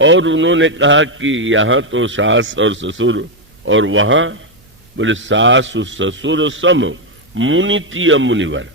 और उन्होंने कहा कि यहां तो सास और ससुर, और वहां बोले सास ससुर सम मुनितीय मुनिवर।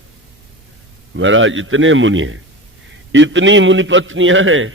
महाराज इतने मुनि हैं, इतनी मुनि पत्नियां हैं,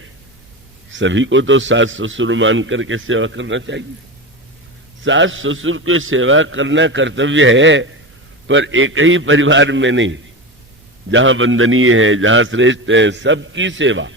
सभी को तो सास ससुर मान करके सेवा करना चाहिए। सास ससुर की सेवा करना कर्तव्य है, पर एक ही परिवार में नहीं, जहां वंदनीय है, जहां श्रेष्ठ है, सबकी सेवा।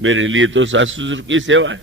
मेरे लिए तो सास ससुर की सेवा है।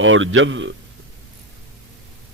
और जब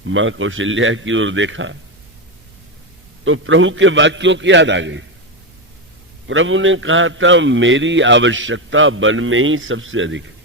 मां कौशल्या की ओर देखा तो प्रभु के वाक्यों की याद आ गई। प्रभु ने कहा था मेरी आवश्यकता वन में ही सबसे अधिक है।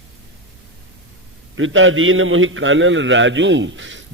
पिता दीन मोहि कानन राजू,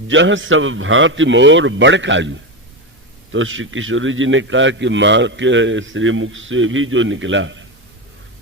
जह सब भांति मोर बड़ काजू। तो श्री किशोरी जी ने कहा कि मां के श्रीमुख से भी जो निकला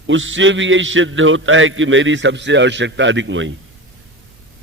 उससे भी यही सिद्ध होता है कि मेरी सबसे आवश्यकता अधिक वही।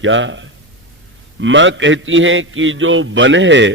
क्या? मां कहती हैं कि जो वन है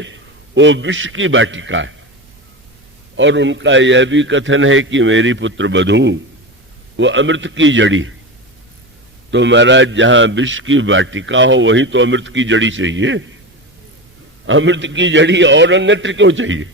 वो विष की वाटिका है, और उनका यह भी कथन है कि मेरी पुत्र बधू वो अमृत की जड़ी। तो महाराज जहां विष की वाटिका हो वहीं तो अमृत की जड़ी चाहिए, अमृत की जड़ी और अन्यत्र क्यों चाहिए?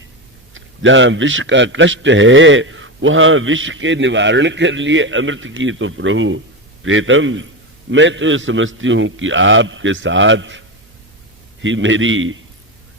जहां विष का कष्ट है वहां विष के निवारण के लिए अमृत की तो प्रभु प्रियतम, मैं तो समझती हूं कि आपके साथ ही मेरी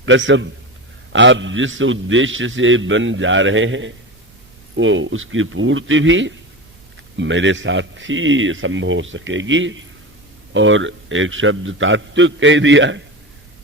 कसब, आप जिस उद्देश्य से बन जा रहे हैं वो उसकी पूर्ति भी मेरे साथ ही संभव हो सकेगी। और एक शब्द तात्विक कह दिया,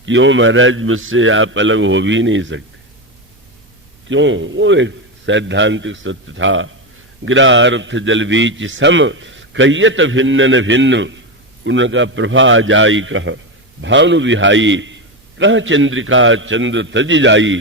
क्यों महाराज मुझसे आप अलग हो भी नहीं सकते, क्यों? वो एक सैद्धांतिक सत्य था, गिरा अर्थ जल बीच सम कयत भिन्न न भिन्न, उनका प्रभा जाई कह भानु विहाई, कह चंद्रिका चंद्र तज जाई।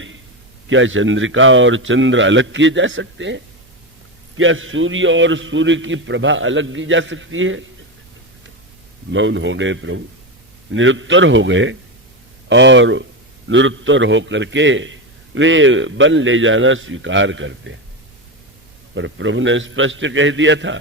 क्या चंद्रिका और चंद्र अलग किए जा सकते हैं? क्या सूर्य और सूर्य की प्रभा अलग की जा सकती है? मौन हो गए प्रभु, निरुत्तर हो गए, और निरुत्तर होकर के वे बन ले जाना स्वीकार करते हैं। पर प्रभु ने स्पष्ट कह दिया था,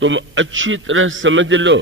तुम अच्छी तरह समझ लो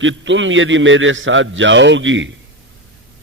कि तुम यदि मेरे साथ जाओगी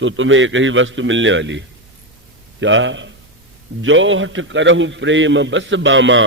तो तुम्हें एक ही वस्तु मिलने वाली। क्या? जो हठ करहु प्रेम बस बामा,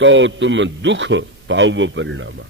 तो तुम दुख पाओ परिणामा,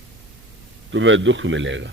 तुम्हें दुख मिलेगा।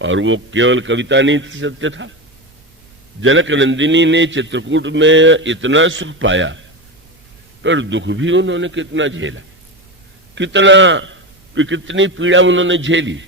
और वो केवल कविता नहीं थी, सत्य था। जनक नंदिनी ने चित्रकूट में इतना सुख पाया, पर दुख भी उन्होंने कितना झेला, कितनी पीड़ा उन्होंने झेली।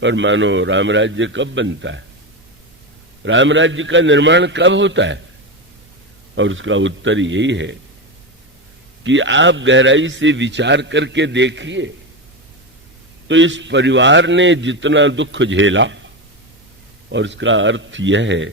पर मानो राम राज्य कब बनता है, राम राज्य का निर्माण कब होता है? और उसका उत्तर यही है कि आप गहराई से विचार करके देखिए तो इस परिवार ने जितना दुख झेला, और इसका अर्थ यह है,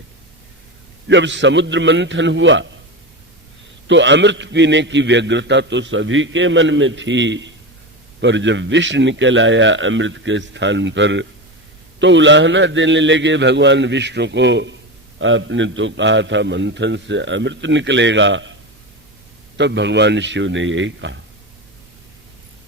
जब समुद्र मंथन हुआ तो अमृत पीने की व्यग्रता तो सभी के मन में थी, पर जब विष निकल आया अमृत के स्थान पर तो उलाहना देने लगे भगवान विष्णु को। आपने तो कहा था मंथन से अमृत निकलेगा। तब भगवान शिव ने यही कहा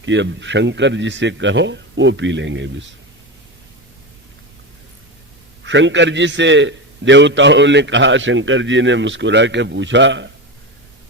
कि अब शंकर जी से कहो, वो पी लेंगे विष। शंकर जी से देवताओं ने कहा, शंकर जी ने मुस्कुरा के पूछा,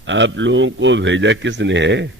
आप लोगों को भेजा किसने है?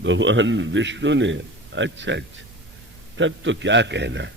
भगवान विष्णु ने। अच्छा अच्छा, तब तो क्या कहना,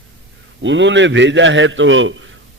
उन्होंने भेजा है तो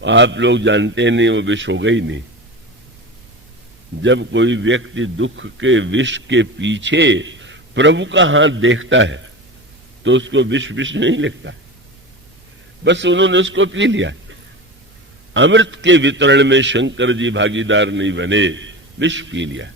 आप लोग जानते नहीं, वो विष होगा ही नहीं। जब कोई व्यक्ति दुख के विष के पीछे प्रभु का हाथ देखता है तो उसको विष विष नहीं लगता, बस उन्होंने उसको पी लिया। अमृत के वितरण में शंकर जी भागीदार नहीं बने, विष पी लिया।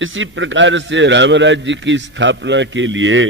इसी प्रकार से रामराज्य की स्थापना के लिए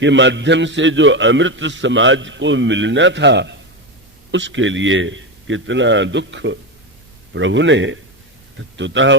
के माध्यम से जो अमृत समाज को मिलना था, उसके लिए कितना दुख प्रभु ने, तत्वतः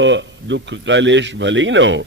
दुख का लेश भले ही न हो,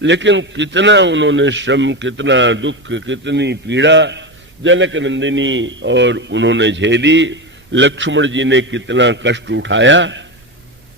लेकिन कितना उन्होंने श्रम, कितना दुख, कितनी पीड़ा जनक नंदिनी और उन्होंने झेली। लक्ष्मण जी ने कितना कष्ट उठाया,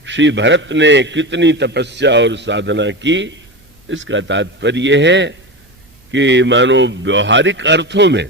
श्री भरत ने कितनी तपस्या और साधना की। इसका तात्पर्य है कि मानो व्यवहारिक अर्थों में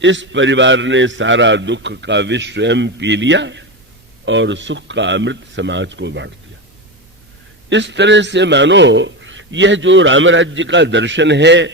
इस परिवार ने सारा दुख का विष स्वयं पी लिया और सुख का अमृत समाज को बांट दिया। इस तरह से मानो यह जो रामराज्य का दर्शन है,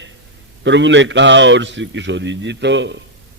प्रभु ने कहा, और श्री किशोरी जी तो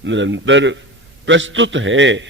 निरंतर प्रस्तुत है,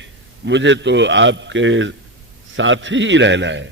मुझे तो आपके साथ ही रहना है,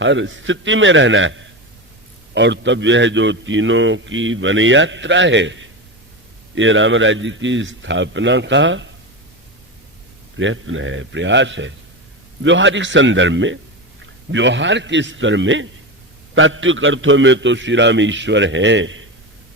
हर स्थिति में रहना है। और तब यह जो तीनों की वन यात्रा है, ये राम राज्य की स्थापना का प्रयत्न है, प्रयास है। व्यवहारिक संदर्भ में, व्यवहार के स्तर में, तात्विक अर्थों में तो श्री राम ईश्वर हैं,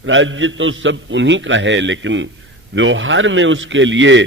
राज्य तो सब उन्हीं का है, लेकिन व्यवहार में उसके लिए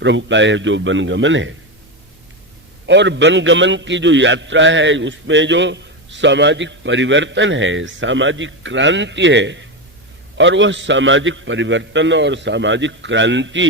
प्रभु का यह जो वनगमन है, और वनगमन की जो यात्रा है, उसमें जो सामाजिक परिवर्तन है, सामाजिक क्रांति है, और वह सामाजिक परिवर्तन और सामाजिक क्रांति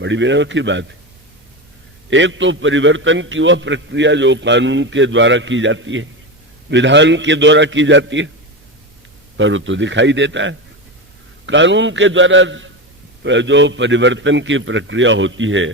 बड़ी विनम्र की बात है। एक तो परिवर्तन की वह प्रक्रिया जो कानून के द्वारा की जाती है, विधान के द्वारा की जाती है, पर वो तो दिखाई देता है। कानून के द्वारा जो परिवर्तन की प्रक्रिया होती है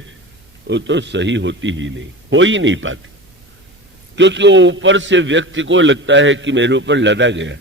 वो तो सही होती ही नहीं, हो ही नहीं पाती, क्योंकि वो ऊपर से व्यक्ति को लगता है कि मेरे ऊपर लदा गया।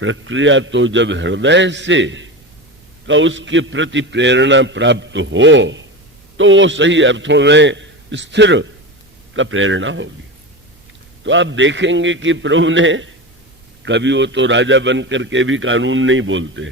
प्रक्रिया तो जब हृदय से का उसके प्रति प्रेरणा प्राप्त हो तो वो सही अर्थों में स्थिर का प्रेरणा होगी। तो आप देखेंगे कि प्रभु ने कभी, वो तो राजा बन करके भी कानून नहीं बोलते।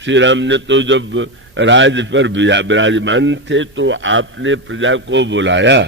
श्री राम ने तो जब राज पर विराजमान थे तो आपने प्रजा को बुलाया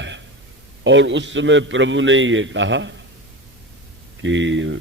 और उस समय प्रभु ने ये कहा कि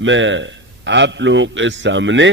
मैं आप लोगों के सामने,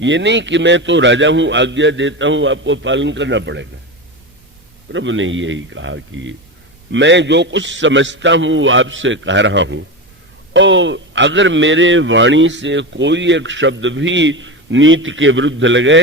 ये नहीं कि मैं तो राजा हूं, आज्ञा देता हूं, आपको पालन करना पड़ेगा। प्रभु ने यही कहा कि मैं जो कुछ समझता हूं वो आपसे कह रहा हूं, और अगर मेरे वाणी से कोई एक शब्द भी नीति के विरुद्ध लगे,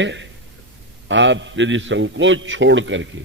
आप यदि संकोच छोड़ करके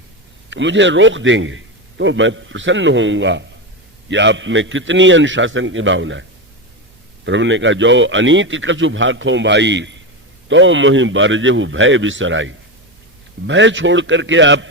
मुझे रोक देंगे तो मैं प्रसन्न होऊंगा कि आप में कितनी अनुशासन की भावना है। प्रभु ने कहा, जो अनीति कछु भाखों भाई तो मोहि बरजेहु भय बिसराई। भय छोड़ करके आप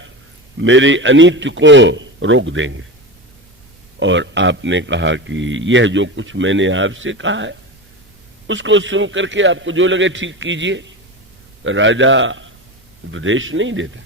मेरी अनीति को रोक देंगे। और आपने कहा कि यह जो कुछ मैंने आपसे कहा है उसको सुन करके आपको जो लगे ठीक कीजिए। राजा उपदेश नहीं देता,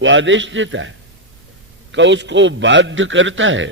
वो आदेश देता है, का उसको बाध्य करता है।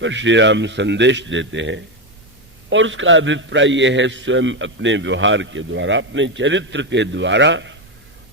पर श्री राम संदेश देते हैं और उसका अभिप्राय यह है, स्वयं अपने व्यवहार के द्वारा, अपने चरित्र के द्वारा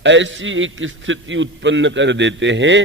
ऐसी एक स्थिति उत्पन्न कर देते हैं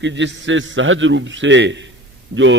कि जिससे सहज रूप से जो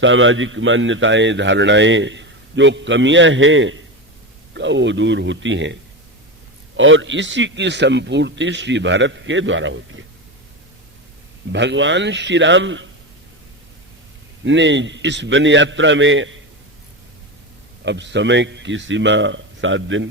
सामाजिक मान्यताएं, धारणाएं, जो कमियां हैं का वो दूर होती हैं, और इसी की संपूर्ति श्री भारत के द्वारा होती है। भगवान श्री राम ने इस वन यात्रा में, अब समय की सीमा 7 दिन,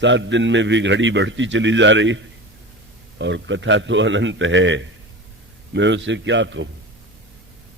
7 दिन में भी घड़ी बढ़ती चली जा रही और कथा तो अनंत है, मैं उसे क्या कहूं।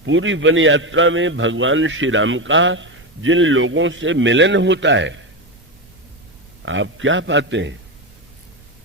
पूरी वन यात्रा में भगवान श्री राम का जिन लोगों से मिलन होता है, आप क्या पाते हैं?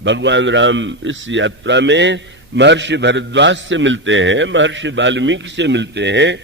भगवान राम इस यात्रा में महर्षि भरद्वाज से मिलते हैं, महर्षि वाल्मीकि से मिलते हैं,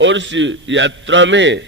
और इस यात्रा में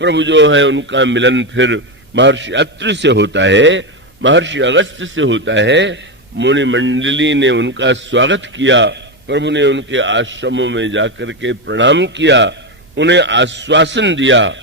प्रभु जो है उनका मिलन फिर महर्षि अत्रि से होता है, महर्षि अगस्त्य से होता है। मुनि मंडली ने उनका स्वागत किया, प्रभु ने उनके आश्रमों में जाकर के प्रणाम किया, उन्हें आश्वासन दिया,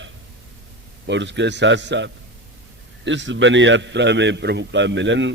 और उसके साथ साथ इस वन यात्रा में प्रभु का मिलन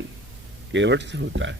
केवट से होता है।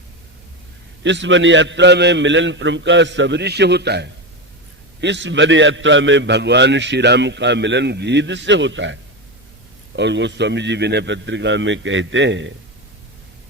इस वन यात्रा में मिलन प्रभु का सबरी से होता है। इस वन यात्रा में भगवान श्री राम का मिलन गीध से होता है। और वो स्वामी जी विनय पत्रिका में कहते हैं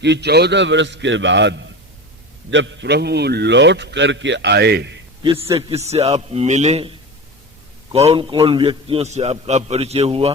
कि 14 वर्ष के बाद जब प्रभु लौट करके आए, किससे किससे आप मिले, कौन कौन व्यक्तियों से आपका परिचय हुआ,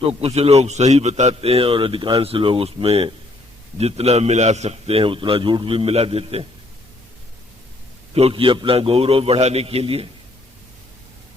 तो कुछ लोग सही बताते हैं और अधिकांश लोग उसमें जितना मिला सकते हैं उतना झूठ भी मिला देते हैं, क्योंकि अपना गौरव बढ़ाने के लिए।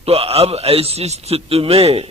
तो अब ऐसी स्थिति में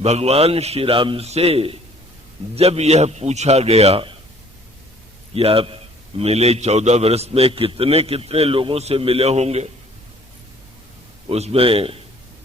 भगवान श्री राम से जब यह पूछा गया कि आप मिले 14 वर्ष में कितने कितने लोगों से मिले होंगे, उसमें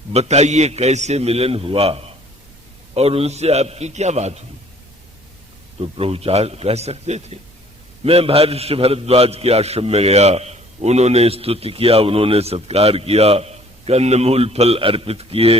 बताइए कैसे मिलन हुआ और उनसे आपकी क्या बात हुई। तो प्रभु कह सकते थे, मैं महर्षि भरद्वाज के आश्रम में गया, उन्होंने स्तुति किया, उन्होंने सत्कार किया, कंदमूल फल अर्पित किए।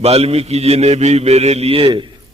वाल्मीकि जी ने भी मेरे लिए,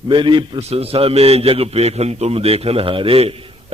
मेरी प्रशंसा में जग पेखन तुम देखन हारे,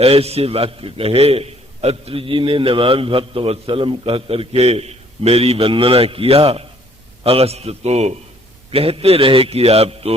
ऐसे वाक्य कहे। अत्रि जी ने नमामि भक्त वत्सलम कह करके मेरी वंदना किया। अगस्त तो कहते रहे कि आप तो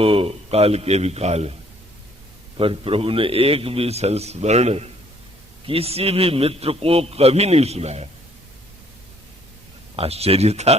काल के भी काल, पर प्रभु ने एक भी संस्मरण किसी भी मित्र को कभी नहीं सुनाया। आश्चर्य था।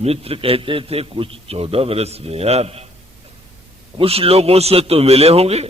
मित्र कहते थे कुछ 14 वर्ष में आप कुछ लोगों से तो मिले होंगे,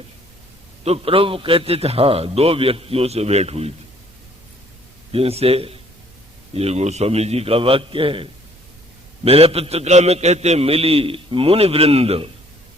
तो प्रभु कहते थे हाँ 2 व्यक्तियों से भेंट हुई थी, जिनसे ये गोस्वामी जी का वाक्य है, मेरे पत्रिका में कहते मिली मुनि वृंद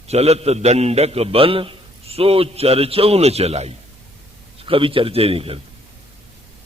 चलत दंडक बन सो चर्चऊ न चलाई। कभी चर्चा नहीं करते।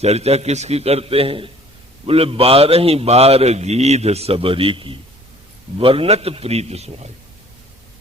चर्चा किसकी करते हैं? बोले 12 गीध सबरी की वर्णत प्रीत सुहाई।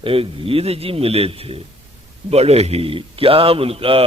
एक गीध जी मिले थे, बड़े ही क्या उनका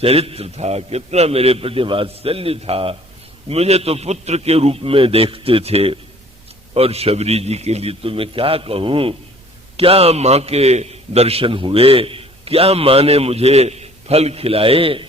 चरित्र था, कितना मेरे प्रति वात्सल्य था। मुझे तो पुत्र के रूप में देखते थे और शबरी जी के लिए तो मैं क्या कहूं, क्या मां के दर्शन हुए, क्या मां ने मुझे फल खिलाए।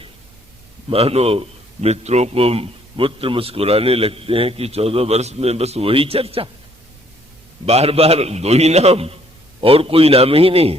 मानो मित्रों को मित्र मुस्कुराने लगते हैं कि 14 वर्ष में बस वही चर्चा, बार बार 2 ही नाम और कोई नाम ही नहीं।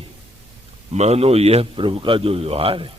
मानो यह प्रभु का जो व्यवहार है,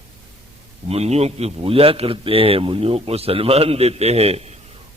मुनियों की पूजा करते हैं, मुनियों को सम्मान देते हैं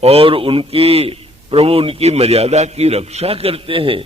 और प्रभु उनकी मर्यादा की रक्षा करते हैं।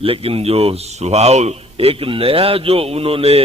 लेकिन जो स्वभाव एक नया जो उन्होंने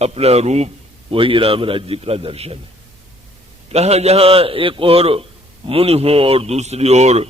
अपना रूप, वही राम राज्य का दर्शन है। कहां जहां एक और मुनि हो और दूसरी ओर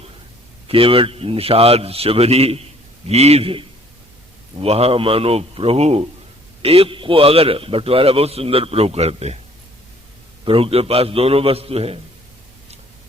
केवट, निषाद, शबरी, गीध, वहां मानो प्रभु एक को अगर बंटवारा बहुत सुंदर प्रभु करते हैं। प्रभु के पास दोनों वस्तु है,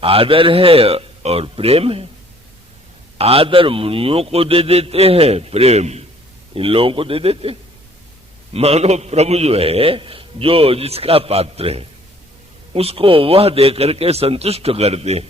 आदर है और प्रेम है। आदर मुनियों को दे देते हैं, प्रेम इन लोगों को दे देते हैं। मानो प्रभु जो है, जो जिसका पात्र है उसको वह दे करके संतुष्ट करते हैं।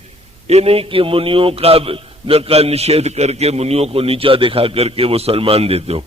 ये नहीं कि मुनियों का निषेध करके मुनियों को नीचा दिखा करके वो सम्मान देते हो।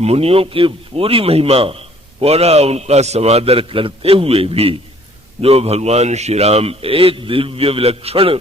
मुनियों की पूरी महिमा, पूरा उनका समादर करते हुए भी जो भगवान श्री राम एक दिव्य विलक्षण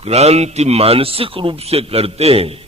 क्रांति मानसिक रूप से करते हैं,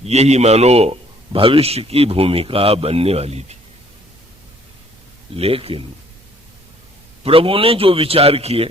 यही मानो भविष्य की भूमिका बनने वाली थी। लेकिन प्रभु ने जो विचार किए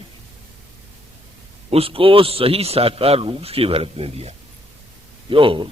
उसको सही साकार रूप श्री भरत ने दिया। क्यों?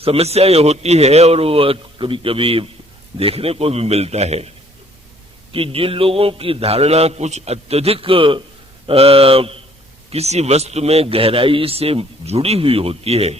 समस्या ये होती है और वो कभी कभी देखने को भी मिलता है कि जिन लोगों की धारणा कुछ अत्यधिक किसी वस्तु में गहराई से जुड़ी हुई होती है,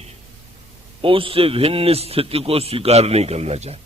वो उससे भिन्न स्थिति को स्वीकार नहीं करना चाहते।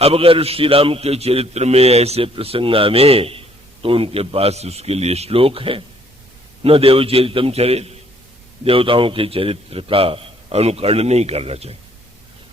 अब अगर श्री राम के चरित्र में ऐसे प्रसंग आवे तो उनके पास उसके लिए श्लोक है, न देवचरितम चरित, देवताओं के चरित्र का अनुकरण नहीं करना चाहिए।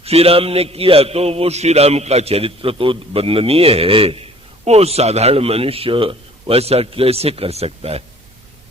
श्री राम ने किया तो वो श्री राम का चरित्र तो वंदनीय है, वो साधारण मनुष्य वैसा कैसे कर सकता है।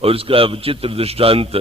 और इसका विचित्र दृष्टांत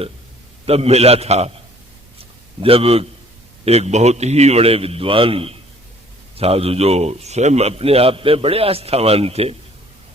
तब मिला था जब एक बहुत ही बड़े विद्वान साधु, जो स्वयं अपने आप में बड़े आस्थावान थे,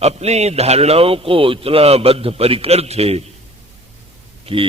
अपनी धारणाओं को इतना बद्ध परिकर थे कि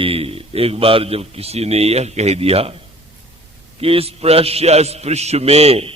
एक बार जब किसी ने यह कह दिया कि स्पृश्य में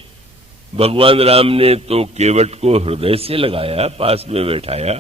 भगवान राम ने तो केवट को हृदय से लगाया, पास में बैठाया,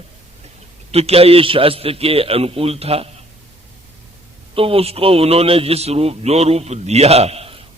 तो क्या ये शास्त्र के अनुकूल था? तो उसको उन्होंने जो रूप दिया,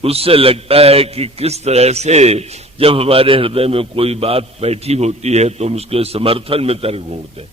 उससे लगता है कि किस तरह से जब हमारे हृदय में कोई बात बैठी होती है तो हम उसके समर्थन में तर्क ढूंढते हैं।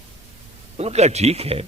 उनका ठीक है,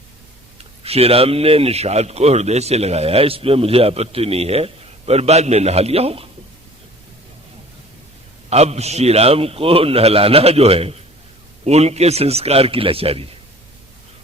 श्री राम ने निषाद को हृदय से लगाया, इसमें मुझे आपत्ति नहीं है, पर बाद में नहा लिया होगा। अब श्री राम को नहलाना जो है उनके संस्कार की लाचारी,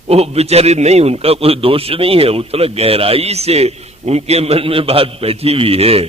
वो बेचारे नहीं, उनका कोई दोष नहीं है। उतना गहराई से उनके मन में बात बैठी हुई है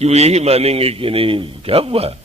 कि वो यही मानेंगे कि नहीं, क्या हुआ,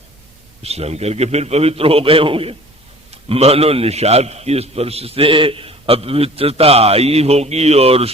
स्नान करके फिर पवित्र हो गए होंगे। मानो निषाद की स्पर्श से अपवित्रता आई होगी और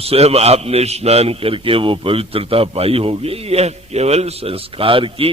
स्वयं आपने स्नान करके वो पवित्रता पाई होगी। यह केवल संस्कार की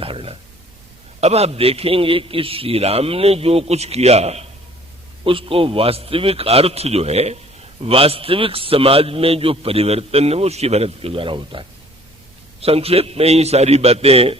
धारणा। अब आप देखेंगे कि श्री राम ने जो कुछ किया उसको वास्तविक अर्थ जो है, वास्तविक समाज में जो परिवर्तन है, वो श्री भरत के द्वारा होता है। संक्षेप में ही सारी बातें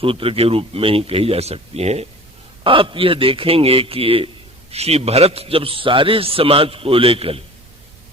सूत्र के रूप में ही कही जा सकती हैं। आप यह देखेंगे कि श्री भरत जब सारे समाज को लेकर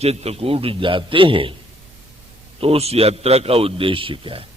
चित्रकूट जाते हैं तो उस यात्रा का उद्देश्य क्या है?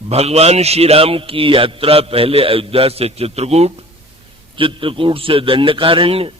भगवान श्री राम की यात्रा पहले अयोध्या से चित्रकूट, चित्रकूट से दंडकारण्य,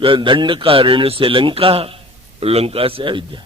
दंडकारण्य से लंका, लंका से अयोध्या।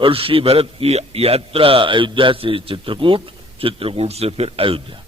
और श्री भरत की यात्रा अयोध्या से चित्रकूट, चित्रकूट से फिर अयोध्या।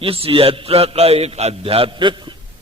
इस यात्रा का एक आध्यात्मिक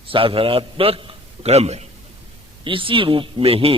साधनात्मक क्रम है। इसी रूप में ही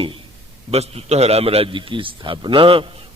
वस्तुतः राम राज्य की स्थापना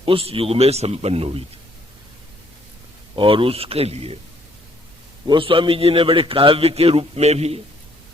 उस युग में संपन्न हुई थी। और उसके लिए गोस्वामी जी ने बड़े काव्य के रूप में भी,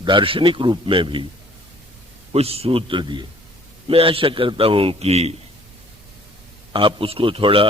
दार्शनिक रूप में भी कुछ सूत्र दिए। मैं आशा करता हूं कि आप उसको थोड़ा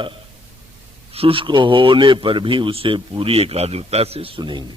शुष्क होने पर भी उसे पूरी एकाग्रता से सुनेंगे।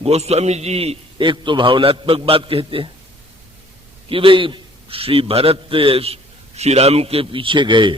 गोस्वामी जी एक तो भावनात्मक बात कहते हैं कि भाई श्री भरत श्री राम के पीछे गए,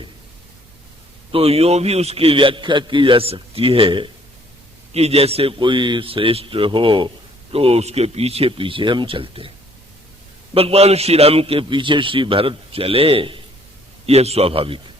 तो यूं भी उसकी व्याख्या की जा सकती है कि जैसे कोई श्रेष्ठ हो तो उसके पीछे पीछे हम चलते हैं। भगवान श्री राम के पीछे श्री भरत चले, यह स्वाभाविक है।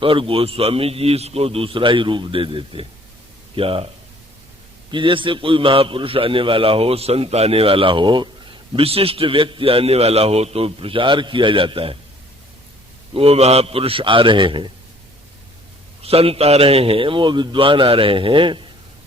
पर गोस्वामी जी इसको दूसरा ही रूप दे देते हैं। क्या कि जैसे कोई महापुरुष आने वाला हो, संत आने वाला हो, विशिष्ट व्यक्ति आने वाला हो, तो प्रचार किया जाता है वो महापुरुष आ रहे हैं, संत आ रहे हैं, वो विद्वान आ रहे हैं,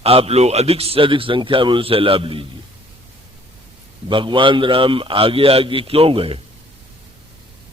आप लोग अधिक से अधिक संख्या में उनसे लाभ लीजिए। भगवान राम आगे आगे क्यों गए?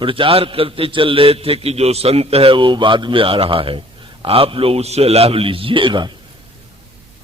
प्रचार करते चल रहे थे कि जो संत है वो बाद में आ रहा है, आप लोग उससे लाभ लीजिएगा।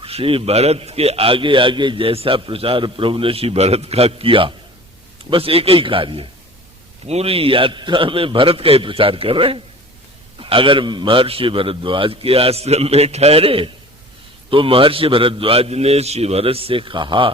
श्री भरत के आगे आगे जैसा प्रचार प्रभु ने श्री भरत का किया, बस एक ही कार्य, पूरी यात्रा में भरत का ही प्रचार कर रहे हैं। अगर महर्षि भरद्वाज के आश्रम में ठहरे तो महर्षि भरद्वाज ने श्री भरत से कहा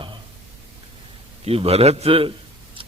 कि भरत,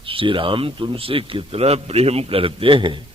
श्री राम तुमसे कितना प्रेम करते हैं,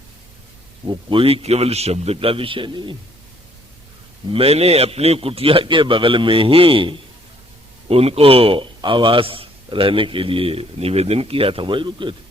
वो कोई केवल शब्द का विषय नहीं। मैंने अपनी कुटिया के बगल में ही उनको आवास रहने के लिए निवेदन किया था, वहीं रुके थे।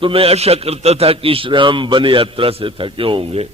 तो मैं आशा करता था कि श्री राम वन यात्रा से थके होंगे,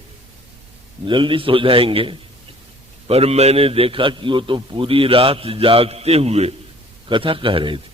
जल्दी सो जाएंगे, पर मैंने देखा कि वो तो पूरी रात जागते हुए कथा कह रहे थे।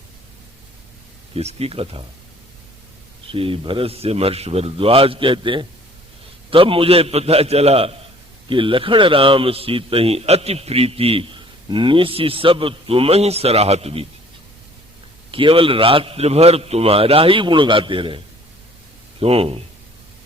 किसकी कथा? श्री भरत से महर्षि भरद्वाज कहते हैं। तब मुझे पता चला कि लखन राम सीतहि अति प्रीति, निशि सब तुम ही सराहत भी। केवल रात्रि भर तुम्हारा ही गुण गाते रहे। क्यों?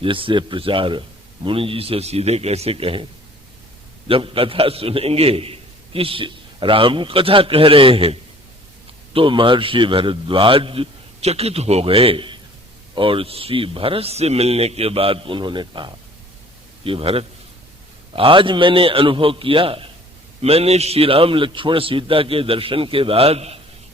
जिससे प्रचार मुनि जी से सीधे कैसे कहें? जब कथा सुनेंगे कि राम कथा कह रहे हैं, तो महर्षि भरद्वाज चकित हो गए और श्री भरत से मिलने के बाद उन्होंने कहा कि भरत, आज मैंने अनुभव किया, मैंने श्री राम लक्ष्मण सीता के दर्शन के बाद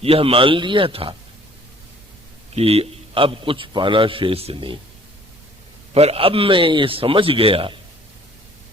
यह मान लिया था कि अब कुछ पाना शेष नहीं, पर अब मैं ये समझ गया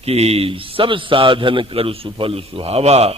कि सब साधन कर सुफल सुहावा,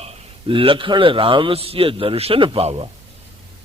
लखन राम से दर्शन पावा।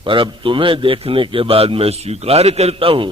पर अब तुम्हें देखने के बाद मैं स्वीकार करता हूं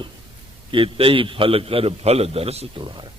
कि तही फल कर फल दर्श तुम्हारा।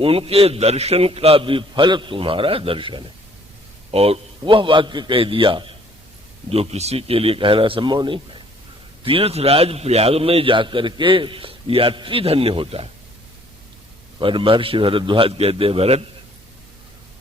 उनके दर्शन का भी फल तुम्हारा दर्शन है। और वह वाक्य कह दिया जो किसी के लिए कहना संभव नहीं। तीर्थराज प्रयाग में जाकर के यात्री धन्य होता है, पर महर्षि भरद्वाज कहते हैं, भरत,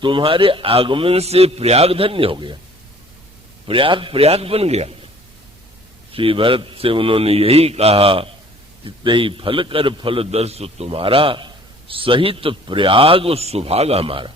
तुम्हारे आगमन से प्रयाग धन्य हो गया, प्रयाग बन गया। श्री भरत से उन्होंने यही कहा कि तही फल कर फल दर्श तुम्हारा, सहित प्रयाग सौभाग्य हमारा।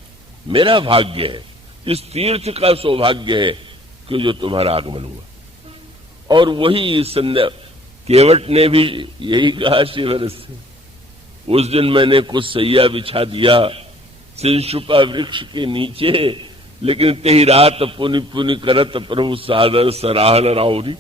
मेरा भाग्य है, इस तीर्थ का सौभाग्य है कि जो तुम्हारा आगमन हुआ। और वही संध्या केवट ने भी यही कहा श्री भरत से। उस दिन मैंने कुछ सैया बिछा दिया सिंशुपा वृक्ष के नीचे, लेकिन तही रात पुनि पुनि करत प्रभु सादर सराहन राउरी।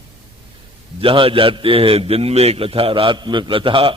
जहां जाते हैं दिन में कथा, रात में कथा,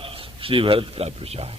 श्री भरत का प्रचार।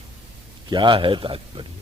क्या है तात्पर्य?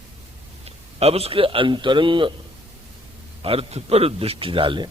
अब उसके अंतरंग अर्थ पर दृष्टि डालें।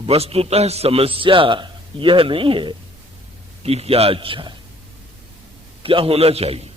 वस्तुतः समस्या यह नहीं है कि क्या अच्छा है, क्या होना चाहिए।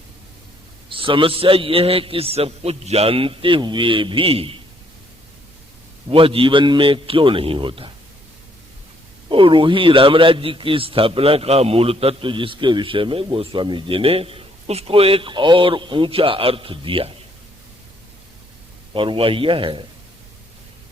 समस्या यह है कि सब कुछ जानते हुए भी वह जीवन में क्यों नहीं होता। और वही रामराज्य की स्थापना का मूल तत्व, जिसके विषय में गोस्वामी जी ने उसको एक और ऊंचा अर्थ दिया, और वह यह है,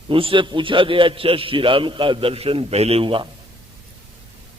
उनसे पूछा गया, अच्छा श्री राम का दर्शन पहले हुआ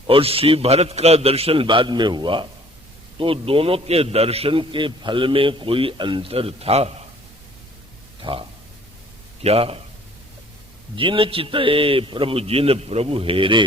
और श्री भरत का दर्शन बाद में हुआ, तो दोनों के दर्शन के फल में कोई अंतर था? क्या? जिन चितए प्रभु जिन प्रभु हेरे,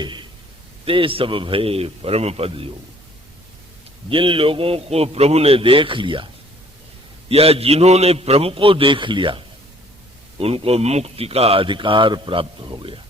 ते सब भय परम पद योग। जिन लोगों को प्रभु ने देख लिया या जिन्होंने प्रभु को देख लिया, उनको मुक्ति का अधिकार प्राप्त हो गया।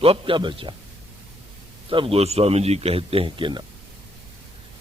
तो अब क्या बचा? तब गोस्वामी जी कहते हैं कि ना,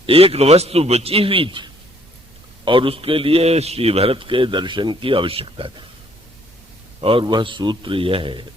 एक वस्तु बची हुई थी और उसके लिए श्री भरत के दर्शन की आवश्यकता थी, और वह सूत्र यह है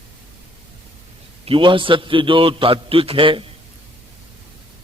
कि वह सत्य जो तात्विक है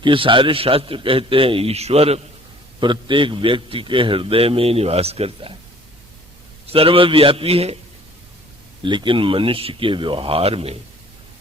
कि सारे शास्त्र कहते हैं ईश्वर प्रत्येक व्यक्ति के हृदय में निवास करता है, सर्वव्यापी है, लेकिन मनुष्य के व्यवहार में,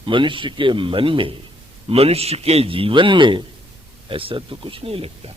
मनुष्य के मन में, मनुष्य के जीवन में ऐसा तो कुछ नहीं लगता।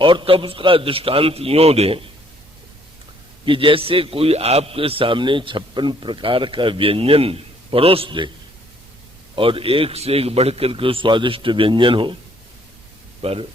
और तब उसका दृष्टांत यूं दें कि जैसे कोई आपके सामने 56 प्रकार का व्यंजन परोस दे और एक से एक बढ़कर के स्वादिष्ट व्यंजन हो, पर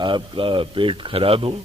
आपका पेट खराब हो,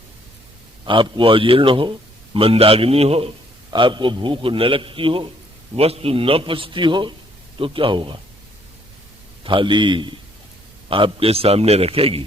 आपको अजीर्ण हो, मंदाग्नि हो, आपको भूख न लगती हो, वस्तु न पचती हो, तो क्या होगा? थाली आपके सामने रखेगी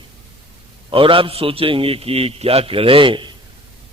और आप सोचेंगे कि क्या करें,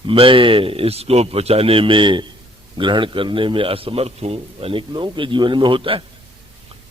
मैं इसको पचाने में, ग्रहण करने में असमर्थ हूं। अनेक लोगों के जीवन में होता है,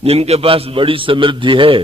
जिनके पास बड़ी समृद्धि है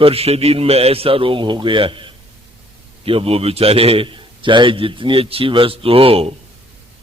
पर शरीर में ऐसा रोग हो गया है कि वो बेचारे चाहे जितनी अच्छी वस्तु हो,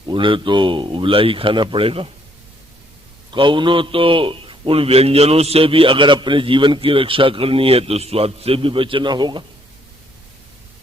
उन्हें तो उबला ही खाना पड़ेगा। कौनों तो उन व्यंजनों से भी अगर अपने जीवन की रक्षा करनी है तो स्वाद से भी बचना होगा।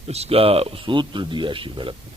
इसका सूत्र दिया श्री भरत ने।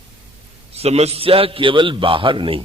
समस्या केवल बाहर नहीं,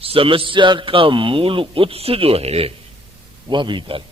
समस्या का मूल उत्स जो है वह भीतर।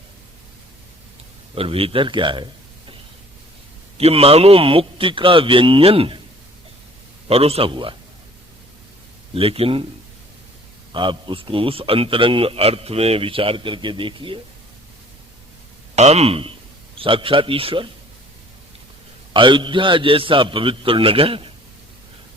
और भीतर क्या है कि मानो मुक्ति का व्यंजन परोसा हुआ, लेकिन आप उसको उस अंतरंग अर्थ में विचार करके देखिए। हम साक्षात ईश्वर, अयोध्या जैसा पवित्र नगर,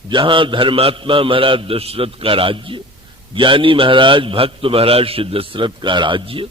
जहां धर्मात्मा महाराज दशरथ का राज्य, ज्ञानी महाराज भक्त महाराज श्री दशरथ का राज्य,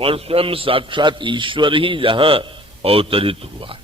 और स्वयं साक्षात ईश्वर ही जहां अवतरित हुआ,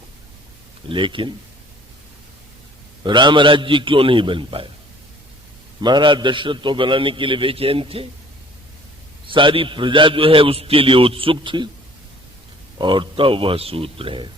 लेकिन राम राज्य क्यों नहीं बन पाया? महाराज दशरथ तो बनाने के लिए बेचैन थे, सारी प्रजा जो है उसके लिए उत्सुक थी, और तब वह सूत्र है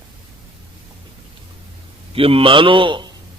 कि मानो,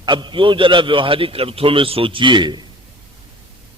अब क्यों जरा व्यवहारिक अर्थों में सोचिए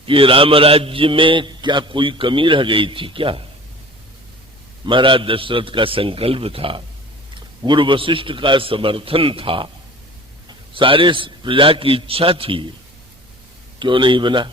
कि राम राज्य में क्या कोई कमी रह गई थी क्या? महाराज दशरथ का संकल्प था, गुरु वशिष्ठ का समर्थन था, सारे प्रजा की इच्छा थी, क्यों नहीं बना?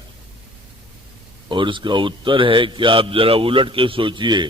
और इसका उत्तर है कि आप जरा उलट के सोचिए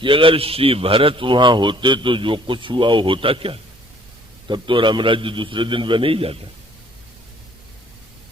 कि अगर श्री भरत वहां होते तो जो कुछ हुआ वो होता क्या? तब तो रामराज्य दूसरे दिन बन ही जाता।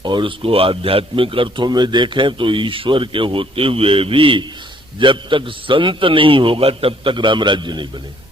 और उसको आध्यात्मिक अर्थों में देखें तो ईश्वर के होते हुए भी जब तक संत नहीं होगा तब तक रामराज्य नहीं बनेगा।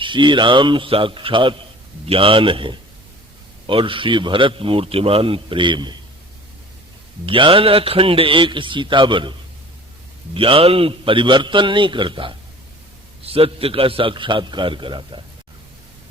श्री राम साक्षात ज्ञान है और श्री भरत मूर्तिमान प्रेम है। ज्ञान अखंड एक सीतावर, ज्ञान परिवर्तन नहीं करता, सत्य का साक्षात्कार कराता है।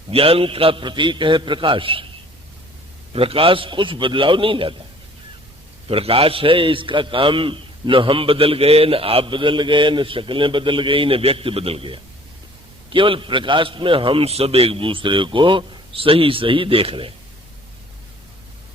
ज्ञान का प्रतीक है प्रकाश। प्रकाश कुछ बदलाव नहीं लाता, प्रकाश है, इसका काम न हम बदल गए, न आप बदल गए, न शक्लें बदल गई, न व्यक्ति बदल गया। केवल प्रकाश में हम सब एक दूसरे को सही सही देख रहे हैं।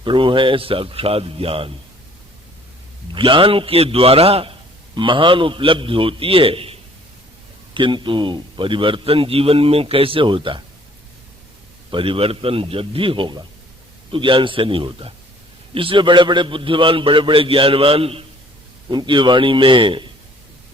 प्रभु है साक्षात ज्ञान। ज्ञान के द्वारा महान उपलब्धि होती है, किंतु परिवर्तन जीवन में कैसे होता है? परिवर्तन जब भी होगा तो ज्ञान से नहीं होता। इसलिए बड़े बड़े बुद्धिमान, बड़े बड़े ज्ञानवान, उनकी वाणी में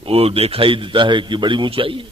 वो दिखाई देता है कि बड़ी ऊंचाई है,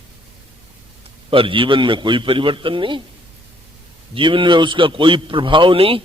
पर जीवन में कोई परिवर्तन नहीं। जीवन में उसका कोई प्रभाव नहीं,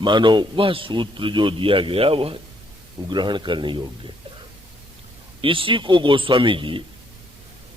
मानो वह सूत्र जो दिया गया वह ग्रहण करने योग्य। इसी को गोस्वामी जी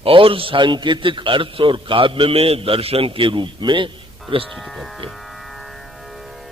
और सांकेतिक अर्थ और काव्य में दर्शन के रूप में प्रस्तुत करते हैं।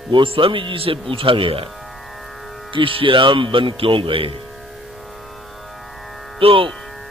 गोस्वामी जी से पूछा गया कि श्री राम वन क्यों गए, तो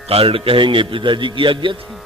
कारण कहेंगे पिताजी की आज्ञा थी,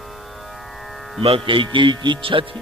मां कैकेयी की इच्छा थी।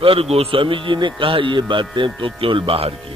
पर गोस्वामी जी ने कहा ये बातें तो केवल बाहर की।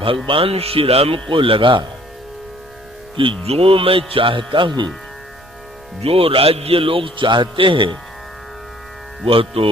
भगवान श्री राम को लगा कि जो मैं चाहता हूं, जो राज्य लोग चाहते हैं, वह तो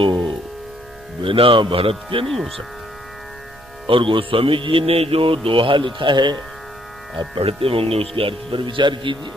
बिना भरत के नहीं हो सकता। और गोस्वामी जी ने जो दोहा लिखा है, आप पढ़ते होंगे, उसके अर्थ पर विचार कीजिए।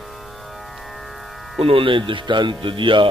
उन्होंने दृष्टांत दिया,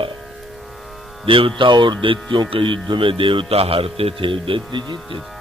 देवता और दैत्यों के युद्ध में देवता हारते थे, दैत्य जीतते थे।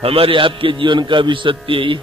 हमारे आपके जीवन का भी सत्य यही,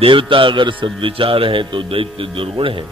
देवता अगर सद्विचार है तो दैत्य दुर्गुण है।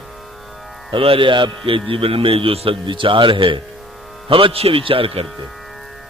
हमारे आपके जीवन में जो सद्विचार है, हम अच्छे विचार करते हैं,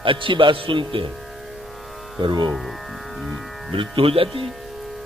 अच्छी बात सुनते हैं, पर वो मृत्यु हो जाती है,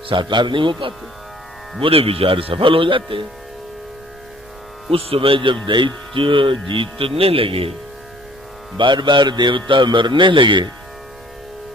साकार नहीं हो पाते, बुरे विचार सफल हो जाते हैं। उस समय जब दैत्य जीतने लगे, बार बार देवता मरने लगे,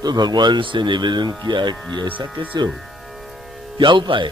तो भगवान से निवेदन किया कि ऐसा कैसे हो, क्या उपाय।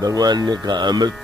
भगवान ने कहा अमृत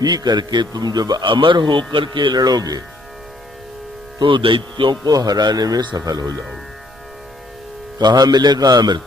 पी करके तुम जब अमर होकर के लड़ोगे तो दैत्यों को हराने में सफल हो जाओगे। कहां मिलेगा अमृत?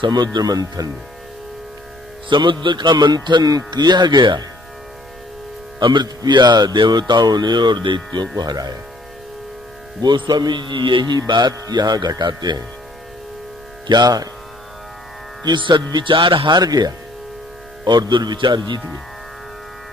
समुद्र मंथन में। समुद्र का मंथन किया गया, अमृत पिया देवताओं ने और दैत्यों को हराया। गोस्वामी जी यही बात यहां घटाते हैं, क्या कि सद्विचार हार गया और दुर्विचार जीत गया।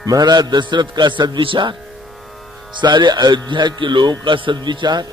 महाराज दशरथ का सद्विचार, सारे अयोध्या के लोगों का सद्विचार,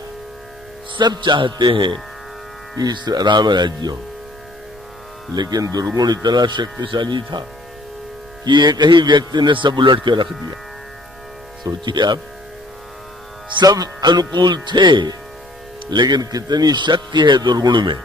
सब चाहते हैं कि राम राज्य हो, लेकिन दुर्गुण इतना शक्तिशाली था कि एक ही व्यक्ति ने सब उलट के रख दिया। सोचिए आप, सब अनुकूल थे, लेकिन कितनी शक्ति है दुर्गुण में,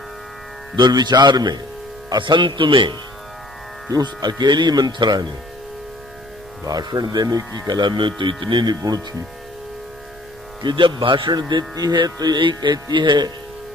दुर्विचार में, असंत में, कि उस अकेली मंथरा ने भाषण देने की कला में तो इतनी निपुण थी कि जब भाषण देती है तो यही कहती है,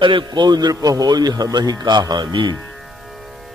अरे कोई नृप होई हम ही का हानि,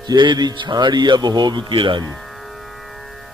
चेरी छाड़ी अब होब की रानी।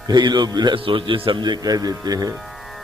कई लोग बिना सोचे समझे कह देते हैं।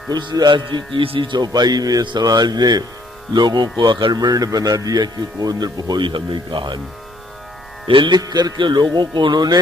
तुलसीदास जी की इसी चौपाई में समाज ने लोगों को अकर्मण्य बना दिया कि कोई नृप होई हम ही का हानि। ये लिख करके लोगों को उन्होंने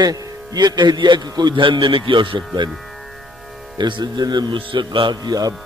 ये कह दिया कि कोई ध्यान देने की आवश्यकता नहीं। ऐसे जन ने मुझसे कहा कि आप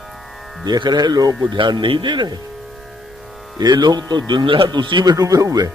देख रहे हैं लोगों को ध्यान नहीं दे रहे, ये लोग तो दिन रात उसी में डूबे हुए।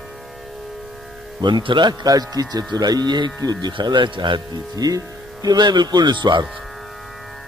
मंथरा काज की चतुराई है कि वो दिखाना चाहती थी कि मैं बिल्कुल निस्वार्थ,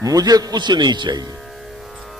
मुझे कुछ नहीं चाहिए,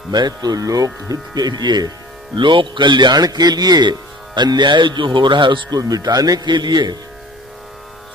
मैं तो लोकहित के लिए, लोक कल्याण के लिए, अन्याय जो हो रहा है उसको मिटाने के लिए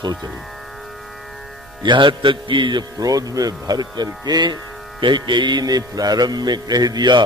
सोच रही। यहां तक कि जब क्रोध में भर करके कैकेयी ने प्रारंभ में कह दिया,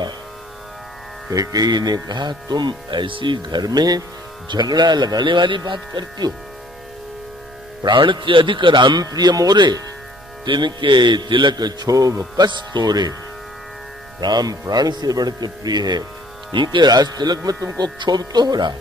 कैकेयी ने कहा तुम ऐसी घर में झगड़ा लगाने वाली बात करती हो, प्राण के अधिक राम प्रिय मोरे, तिनके तिलक क्षोभ कस तोरे। राम प्राण से बढ़ के प्रिय है, उनके राज तिलक में तुमको क्षोभ क्यों हो रहा?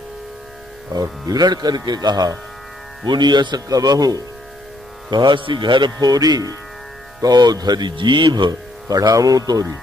और बिगड़ करके कहा पुनिय सकबहु कहा सी घर फोरी, तो धरी जीभ कढ़ावो तोरी।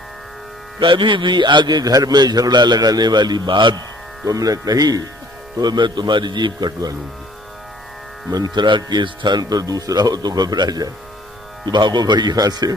कभी भी आगे घर में झगड़ा लगाने वाली बात तुमने कही तो मैं तुम्हारी जीभ कटवा लूंगी। मंथरा के स्थान पर दूसरा हो तो घबरा जाए कि भागो भाई यहां से,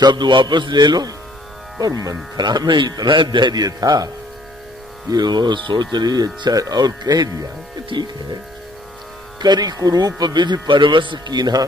शब्द वापस ले लो। पर मंथरा में इतना धैर्य था कि वो सोच रही अच्छा, और कह दिया कि ठीक है, करी कुरूप विधि परवश कीन्हा।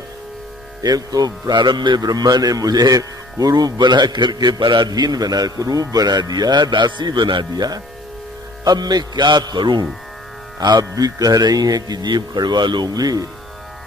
एक तो प्रारंभ में ब्रह्मा ने मुझे कुरूप बना करके पराधीन बना, कुरूप बना दिया, दासी बना दिया, अब मैं क्या करूं? आप भी कह रही हैं कि जीभ कड़वा लूंगी,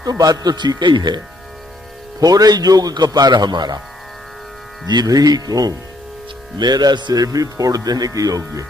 तो बात तो ठीक ही है, फोरे जोग कपार हमारा, जीभ ही क्यों, मेरा सिर भी फोड़ देने के योग्य है।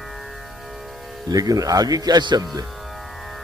लेकिन आगे क्या शब्द है?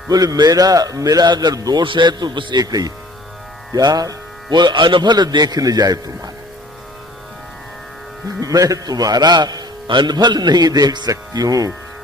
बोले मेरा अगर दोष है तो बस एक ही, क्या कोई अनभल देखने जाए तुम्हारा। मैं तुम्हारा अनभल नहीं देख सकती हूं,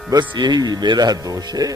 बस यही मेरा दोष है।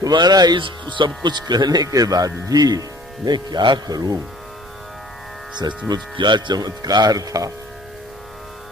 तुम्हारा इस सब कुछ कहने के बाद भी मैं क्या करूं। सचमुच क्या चमत्कार था।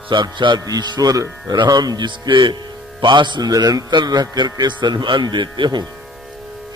साक्षात ईश्वर राम जिसके पास निरंतर रह करके सम्मान देते हो,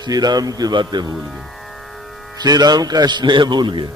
श्री राम की बातें भूल गए, श्री राम का स्नेह भूल गया,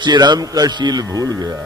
श्री राम का शील भूल गया।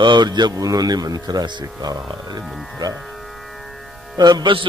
और जब उन्होंने मंथरा से कहा, अरे मंथरा, बस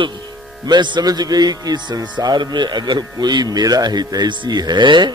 मैं समझ गई कि संसार में अगर कोई मेरा हितैषी है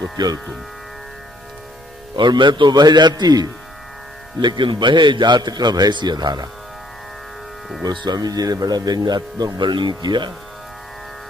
तो केवल तुम, और मैं तो बह जाती, लेकिन बहे जात का भय सी अधारा। गोस्वामी जी ने बड़ा व्यंग्यात्मक वर्णन किया।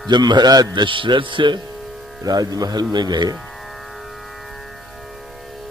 जब महाराज दशरथ से राजमहल में गए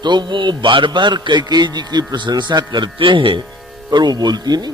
तो वो बार बार कैकेयी जी की प्रशंसा करते हैं, पर वो बोलती नहीं।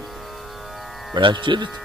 बड़ा आश्चर्य था।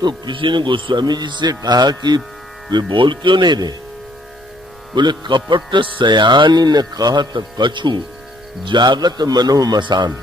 तो किसी ने गोस्वामी जी से कहा कि वे बोल क्यों नहीं रहे? बोले, कपट सयानी ने कहत कछु जागत मनो मसान।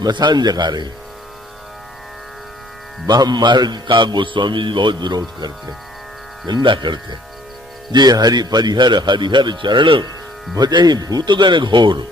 मसान जगा रहे। वाम मार्ग का गोस्वामी जी बहुत विरोध करते हैं, निंदा करते हैं। जे हरि परिहर हरिहर चरण भजहि भूतगण घोर,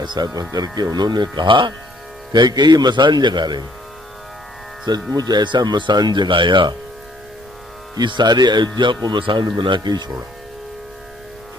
ऐसा कह करके उन्होंने कहा कई मसान जगा रहे। सचमुच ऐसा मसान जगाया कि सारे अयोध्या को मसान बना के ही छोड़ा।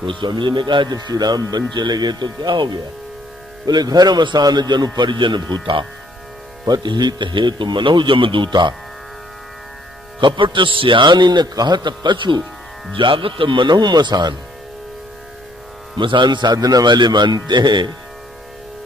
तो स्वामी जी ने कहा, जब श्री राम बन चले गए तो क्या हो गया? बोले, घर मसान जनु परिजन भूता, पति हित हेतु मनहु जमदूता। कपट स्यानी ने कहत कछु जागत मनहु मसान। मसान साधना वाले मानते हैं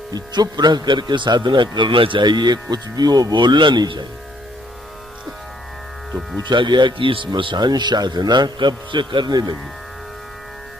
कि चुप रह करके साधना करना चाहिए, कुछ भी वो बोलना नहीं चाहिए। तो पूछा गया कि इस मसान साधना कब से करने लगी?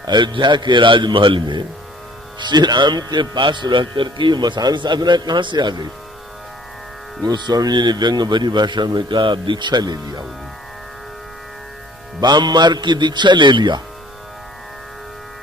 अयोध्या के राजमहल में श्री राम के पास रह करके मसान साधना कहां से आ गई? गोस्वामी जी ने व्यंग भरी भाषा में कहा, अब दीक्षा ले लिया उन्होंने, वाम मार्ग की दीक्षा ले लिया।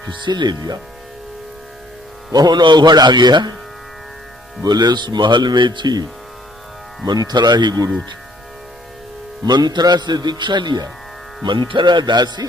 किससे ले लिया? कौन अवघड़ आ गया? बोले, उस महल में थी मंथरा ही गुरु थी, मंथरा से दीक्षा लिया। मंथरा दासी?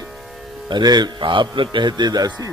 अरे आप न कहते दासी।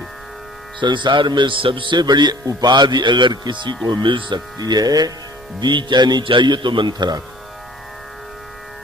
संसार में सबसे बड़ी उपाधि अगर किसी को मिल सकती है, दी चाहनी चाहिए तो मंथरा को।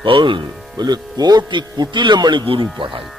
कौन? बोले, कोटि कुटिल मणि गुरु पढ़ाई।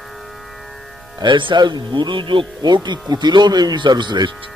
ऐसा गुरु जो कोटि कुटिलों में भी सर्वश्रेष्ठ,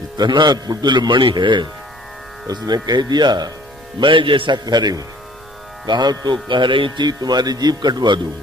इतना कुटिल मणि है। उसने कह दिया, मैं जैसा कह रही हूं। कहा तो कह रही थी तुम्हारी जीभ कटवा दूंगी,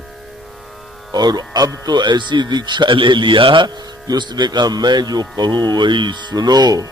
और अब तो ऐसी दीक्षा ले लिया कि उसने कहा, मैं जो कहूं वही सुनो,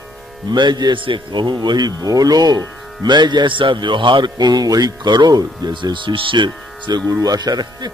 मैं जैसे कहूं वही बोलो, मैं जैसा व्यवहार कहूं वही करो, जैसे शिष्य से गुरु आशा रखते।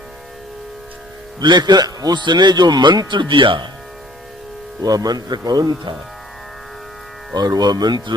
लेकिन उसने जो मंत्र दिया, वह मंत्र कौन था? और वह मंत्र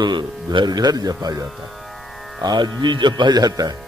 घर घर जपा जाता, आज भी जपा जाता है।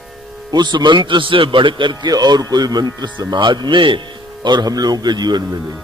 उस मंत्र से बढ़ करके और कोई मंत्र समाज में और हम लोगों के जीवन में नहीं।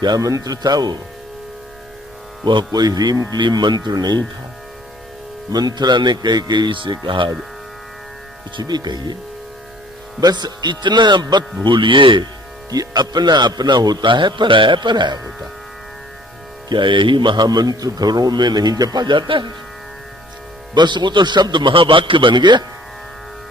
क्या मंत्र था वो? वह कोई ह्रीम क्लीम मंत्र नहीं था। मंथरा ने कैकेयी से कहा, कुछ भी कहिए, बस इतना मत भूलिए कि अपना अपना होता है, पराया पराया होता है। क्या यही महामंत्र घरों में नहीं जपा जाता है? बस वो तो शब्द महावाक्य बन गया।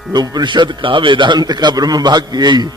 उपनिषद का, वेदांत का ब्रह्म वाक्य यही।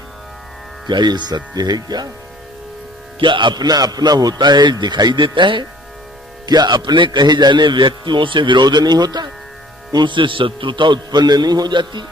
क्या ये सत्य है? क्या अपना अपना होता है, दिखाई देता है? क्या अपने कहे जाने व्यक्तियों से विरोध नहीं होता? उनसे शत्रुता उत्पन्न नहीं हो जाती?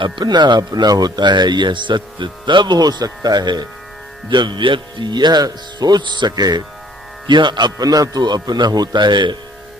अपना अपना होता है, यह सत्य तब हो सकता है जब व्यक्ति यह सोच सके कि यह अपना तो अपना होता है,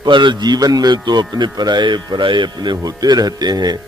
पर जीवन में तो अपने पराये पराये अपने होते रहते हैं।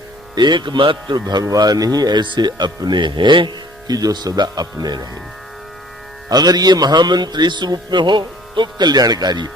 एकमात्र भगवान ही ऐसे अपने हैं कि जो सदा अपने रहेंगे। अगर ये महामंत्र इस रूप में हो तो कल्याणकारी है।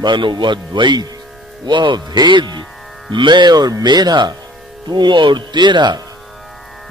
मानो वह द्वैत वह भेद मैं और मेरा, तू और तेरा,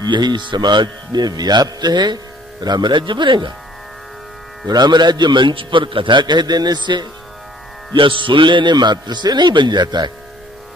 यही समाज में व्याप्त है, रामराज्य बनेगा। रामराज्य मंच पर कथा कह देने से या सुन लेने मात्र से नहीं बन जाता है।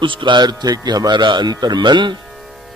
उसका अर्थ है कि हमारा अंतर्मन,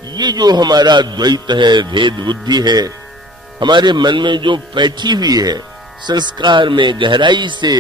ये जो हमारा द्वैत है, भेद बुद्धि है, हमारे मन में जो बैठी हुई है, संस्कार में गहराई से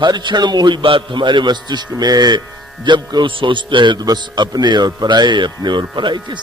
हर क्षण वही बात हमारे मस्तिष्क में है। जब कोई सोचते हैं तो बस अपने और पराये के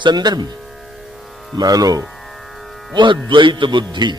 संदर्भ में मानो वह द्वैत बुद्धि,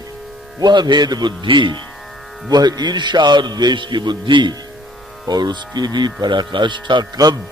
वह भेद बुद्धि, वह ईर्ष्या और द्वेष की बुद्धि, और उसकी भी पराकाष्ठा कब,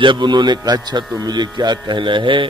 जब उन्होंने कहा अच्छा तो मुझे क्या कहना है,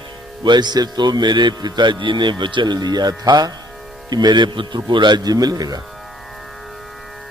वैसे तो मेरे पिताजी ने वचन लिया था कि मेरे पुत्र को राज्य मिलेगा,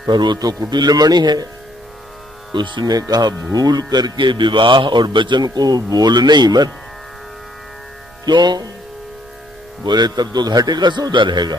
पर वो तो कुटिलमणि है। उसने कहा भूल करके विवाह और वचन को बोलने ही मत। क्यों? बोले तब तो घाटे का सौदा रहेगा,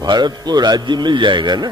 भारत को राज्य मिल जाएगा ना।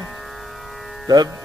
तब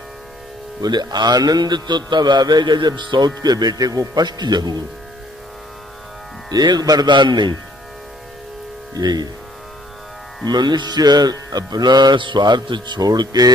बोले आनंद तो तब आवेगा जब सौत के बेटे को कष्ट जरूर, एक वरदान नहीं। यही मनुष्य अपना स्वार्थ छोड़ के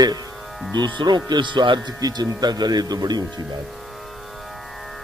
दूसरों के स्वार्थ की चिंता करे तो बड़ी ऊंची बात है।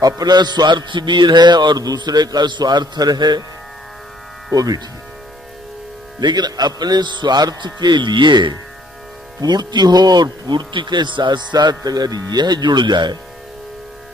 अपना स्वार्थ भी रहे और दूसरे का स्वार्थ रहे, वो भी ठीक। लेकिन अपने स्वार्थ के लिए पूर्ति हो और पूर्ति के साथ साथ अगर यह जुड़ जाए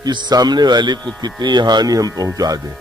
कि सामने वाले को कितनी हानि हम पहुंचा दें,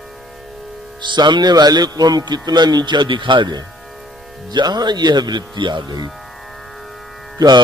सामने वाले को हम कितना नीचा दिखा दें, जहां यह वृत्ति आ गई, क्या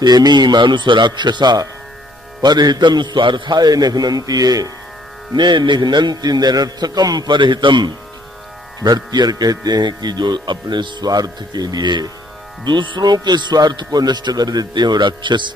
तेमी मानुष राक्षसा परहितम स्वार्थाय निघ्नन्ति ने निघ्नन्ति निरर्थकम परहितम। भरतियर कहते हैं कि जो अपने स्वार्थ के लिए दूसरों के स्वार्थ को नष्ट कर देते हैं वो राक्षस,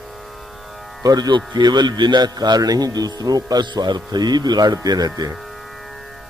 पर जो केवल बिना कारण ही दूसरों का स्वार्थ ही बिगाड़ते रहते हैं,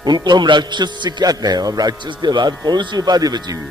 उनको हम राक्षस से क्या कहें। और राक्षस के बाद कौन सी उपाधि बची हुई?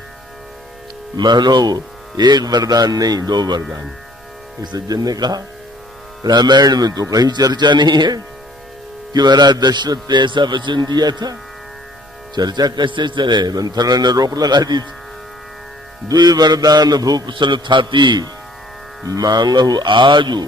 मानो एक वरदान नहीं, दो वरदान। इस सज्जन ने कहा रामायण में तो कहीं चर्चा नहीं है कि महाराज दशरथ ने ऐसा वचन दिया था। चर्चा कैसे चले? मंथरा ने रोक लगा दी थी। दुई वरदान भूप सन थाती, मांगहु आजू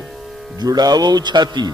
जुड़ावो छाती,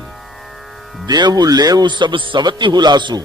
देहु लेहु सब सवती हुलासु।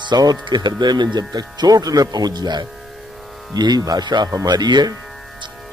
सौत के हृदय में जब तक चोट न पहुंच जाए, यही भाषा हमारी है।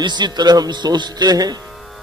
इसी तरह हम सोचते हैं,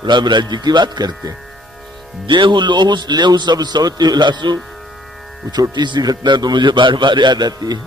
राम राज्य की बात करते हैं। देहु लोहु लेहु सब सवती हुलासु। वो छोटी सी घटना तो मुझे बार बार याद आती है।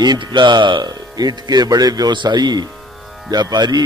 ईंट के बड़े व्यवसायी व्यापारी,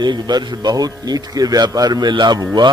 एक वर्ष बहुत ईंट के व्यापार में लाभ हुआ,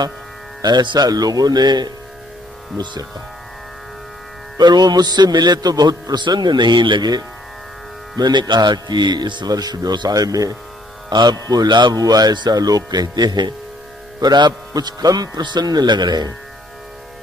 ऐसा लोगों ने मुझसे कहा, पर वो मुझसे मिले तो बहुत प्रसन्न नहीं लगे। मैंने कहा कि इस वर्ष व्यवसाय में आपको लाभ हुआ ऐसा लोग कहते हैं, पर आप कुछ कम प्रसन्न लग रहे हैं।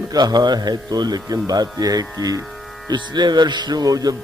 उनका हाँ है तो, लेकिन बात यह है कि पिछले वर्ष वो जब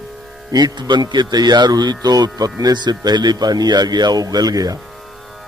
ईंट बन के तैयार हुई तो पकने से पहले पानी आ गया, वो गल गया।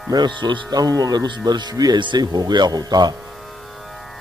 मैं सोचता हूं अगर उस वर्ष भी ऐसे ही हो गया होता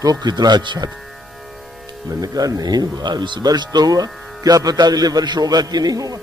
तो कितना अच्छा था। मैंने कहा नहीं हुआ, इस वर्ष तो हुआ, क्या पता अगले वर्ष होगा कि नहीं होगा।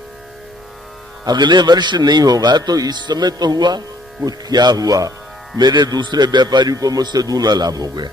अगले वर्ष नहीं होगा तो इस समय तो हुआ। वो क्या हुआ, मेरे दूसरे व्यापारी को मुझसे दूना लाभ हो गया।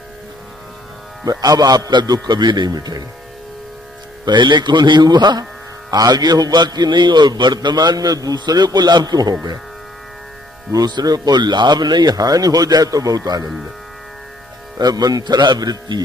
मैं अब आपका दुख कभी नहीं मिटेगा। पहले क्यों नहीं हुआ, आगे होगा कि नहीं, और वर्तमान में दूसरे को लाभ क्यों हो गया। दूसरे को लाभ नहीं हानि हो जाए तो बहुत आनंद है। मंथरा वृत्ति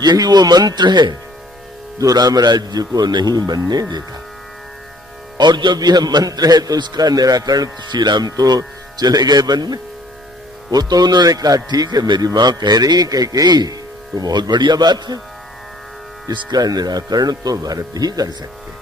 यही वो मंत्र है जो राम राज्य को नहीं बनने देता। और जब यह मंत्र है तो इसका निराकरण श्री राम तो चले गए वन में। वो तो उन्होंने कहा ठीक है, मेरी मां कह रही है कही तो बहुत बढ़िया बात है। इसका निराकरण तो भरत ही कर सकते हैं,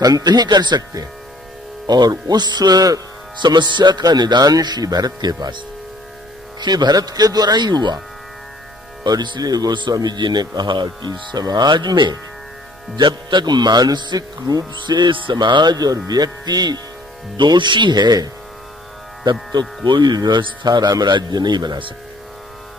संत ही कर सकते हैं, और उस समस्या का निदान श्री भरत के पास, श्री भरत के द्वारा ही हुआ। और इसलिए गोस्वामी जी ने कहा कि समाज में जब तक मानसिक रूप से समाज और व्यक्ति दोषी है, तब तो कोई व्यवस्था रामराज्य नहीं बना सकती।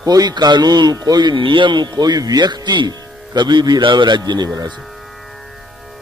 कोई कानून, कोई नियम, कोई व्यक्ति कभी भी राम राज्य नहीं बना सकता।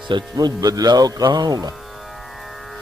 सचमुच बदलाव कहाँ होगा?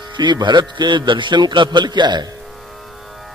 श्री भरत के दर्शन का फल क्या है?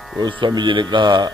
वो स्वामी जी ने कहा,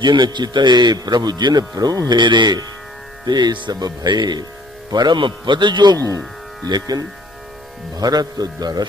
जिन चितये प्रभु जिन प्रभु हेरे, ते सब भये परम पद जोगु। लेकिन भरत दर्श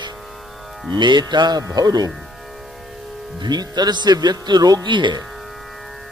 मेटा भव रोगु। भीतर से व्यक्ति रोगी है,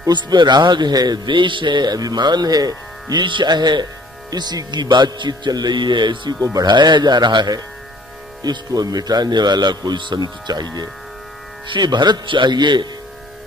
उसमें राग है, द्वेष है, अभिमान है, ईर्ष्या है, इसी की बातचीत चल रही है, इसी को बढ़ाया जा रहा है। इसको मिटाने वाला कोई संत चाहिए, श्री भरत चाहिए,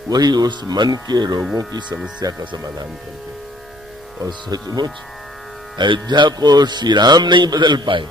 वही उस मन के रोगों की समस्या का समाधान करते हैं। और सचमुच अयोध्या को श्री राम नहीं बदल पाए,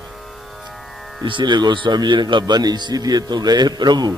इसीलिए गोस्वामी जी ने कहा, बन इसीलिए तो गए प्रभु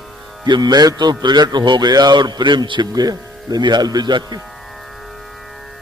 कि मैं तो प्रकट हो गया और प्रेम छिप गया ननिहाल में जाके,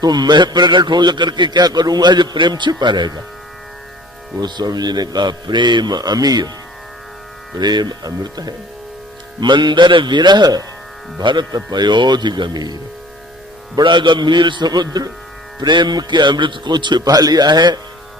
तो मैं प्रकट हो करके क्या करूंगा जब प्रेम छिपा रहेगा। गोस्वामी जी ने कहा, प्रेम अमीर, प्रेम अमृत है, मंदर विरह भरत पयोधि गंभीर। बड़ा गंभीर समुद्र प्रेम के अमृत को छिपा लिया है,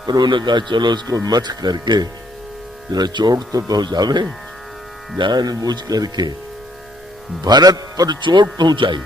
पर उन्होंने कहा चलो उसको मथ करके जरा चोट तो पहुंचावे, जानबूझ करके भरत पर चोट पहुंचाई।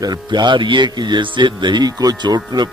कर प्यार ये कि जैसे दही को चोट न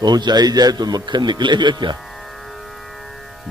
पहुंचाई जाए तो मक्खन निकलेगा क्या?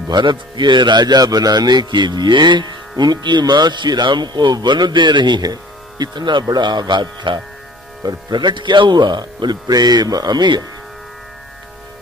भरत के राजा बनाने के लिए उनकी मां श्री राम को वन दे रही हैं, इतना बड़ा आघात था। पर प्रकट क्या हुआ? बोले प्रेम अमीय,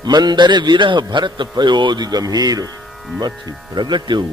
मंदर विरह भरत पयोधि गंभीर, मथि प्रगट्यु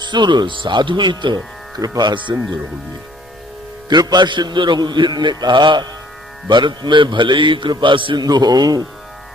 सुर साधुहित कृपा सिंधु रघुवीर। कृपा सिंधु रघुवीर ने कहा, भरत में भले ही कृपा सिंधु हूं,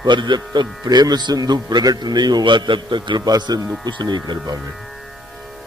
पर जब तक प्रेम सिंधु प्रकट नहीं होगा तब तक कृपा सिंधु कुछ नहीं कर पावे।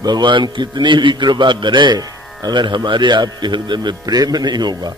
भगवान कितनी भी कृपा करे, अगर हमारे आपके हृदय में प्रेम नहीं होगा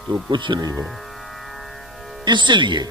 तो कुछ नहीं होगा। इसलिए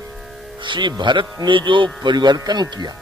श्री भरत ने जो परिवर्तन किया,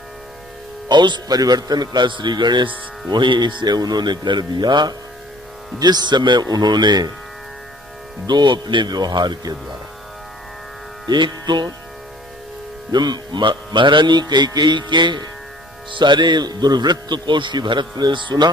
और उस परिवर्तन का श्री गणेश वहीं से उन्होंने कर दिया जिस समय उन्होंने दो अपने व्यवहार के द्वारा, एक तो जब महारानी कैकेयी के सारे दुर्वृत्त को श्री भरत ने सुना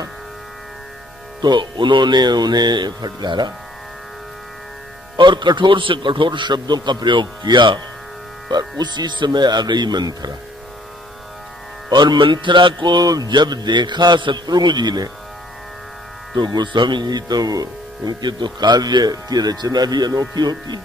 तो उन्होंने उन्हें फटकारा और कठोर से कठोर शब्दों का प्रयोग किया। पर उसी समय आ गई मंथरा, और मंथरा को जब देखा शत्रुघ्न जी ने, तो गोस्वामी जी तो उनके तो काव्य की रचना भी अनोखी होती।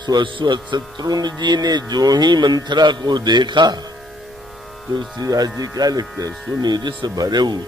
शत्रुघ्न जी ने जो ही मंथरा को देखा तो तुलसीदास जी क्या लिखते हैं, सुनी जिस भरेऊ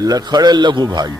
लखड़ लघु भाई।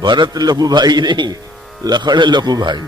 भरत लघु भाई नहीं, लखड़ लघु भाई।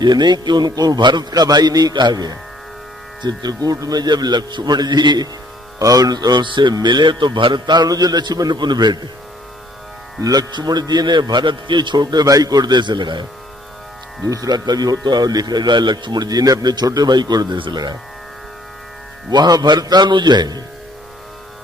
ये नहीं कि उनको भरत का भाई नहीं कहा गया। चित्रकूट में जब लक्ष्मण जी और उससे मिले तो भरतानुज लक्ष्मण पुन भेंटे। लक्ष्मण जी ने भरत के छोटे भाई को हृदय से लगाया। दूसरा कवि हो तो लिखेगा लक्ष्मण जी ने अपने छोटे भाई को हृदय से लगाया। वहां भरतानुज है,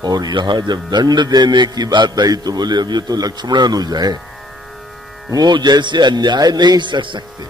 और यहां जब दंड देने की बात आई तो बोले अब ये तो लक्ष्मणानुज है, वो जैसे अन्याय नहीं कर सकते,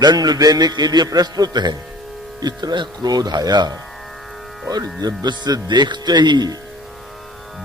दंड देने के लिए प्रस्तुत है। इतना क्रोध आया, और जब बस देखते ही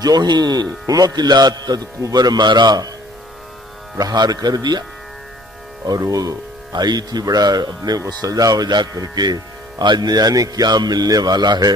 जो ही हुमकिला तद कुबर मारा, प्रहार कर दिया। और वो आई थी बड़ा अपने को सजा वजा करके, आज न जाने क्या मिलने वाला है।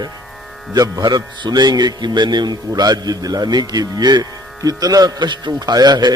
जब भरत सुनेंगे कि मैंने उनको राज्य दिलाने के लिए कितना कष्ट उठाया है,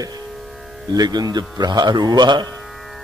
लेकिन जब प्रहार हुआ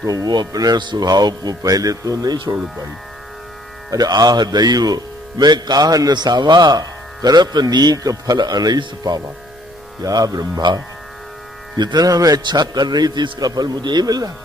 तो वो अपने स्वभाव को पहले तो नहीं छोड़ पाई। अरे आह दैव मैं काह नसावा, करत नीक फल अनैस पावा। या ब्रह्मा, कितना मैं अच्छा कर रही थी, इसका फल मुझे ही मिल रहा।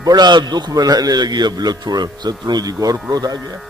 बड़ा दुख मनाने लगी। अब लक्ष्मण शत्रुघ्न जी को और क्रोध आ गया।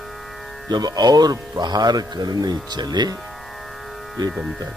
जब और प्रहार करने चले, एक अंतर,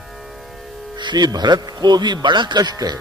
श्री भरत को भी बड़ा कष्ट है,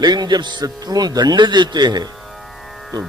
लेकिन जब शत्रुघ्न दंड देते हैं तो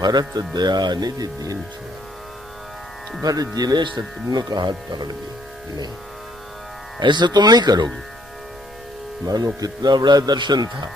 भरत दया निधि दीन छोड़ा। तो भरत जी ने शत्रुघ्न का हाथ पकड़ लिया, नहीं ऐसा तुम नहीं करोगे। मानो कितना बड़ा दर्शन था।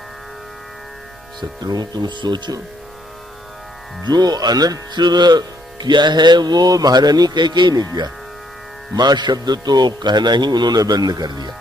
शत्रुघ्न तुम सोचो, जो अनर्थ किया है वो महारानी कैकेयी नहीं किया। मां शब्द तो कहना ही उन्होंने बंद कर दिया।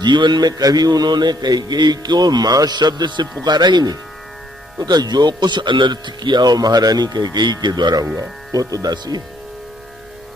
जीवन में कभी उन्होंने कैकेयी को मां शब्द से पुकारा ही नहीं। उनका जो कुछ अनर्थ किया वो महारानी कैकेयी के द्वारा हुआ, वो तो दासी है,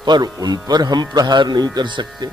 पर उन पर हम प्रहार नहीं कर सकते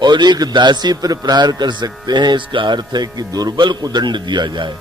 और एक दासी पर प्रहार कर सकते हैं। इसका अर्थ है कि दुर्बल को दंड दिया जाए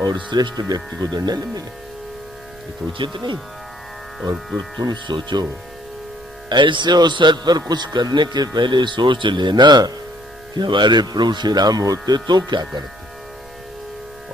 और श्रेष्ठ व्यक्ति को दंड न मिले, ये तो उचित नहीं। और फिर तुम सोचो, ऐसे अवसर पर कुछ करने के पहले सोच लेना कि हमारे प्रभु श्री राम होते तो क्या करते।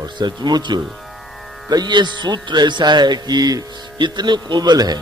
और सचमुच कई ये सूत्र ऐसा है कि इतने कोमल है,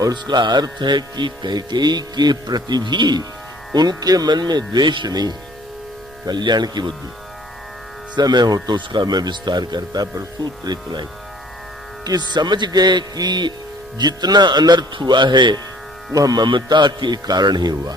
और उसका अर्थ है कि कैकेयी के प्रति भी उनके मन में द्वेष नहीं है, कल्याण की बुद्धि। समय हो तो उसका मैं विस्तार करता, पर सूत्र इतना ही कि समझ गए कि जितना अनर्थ हुआ है वह ममता के कारण ही हुआ।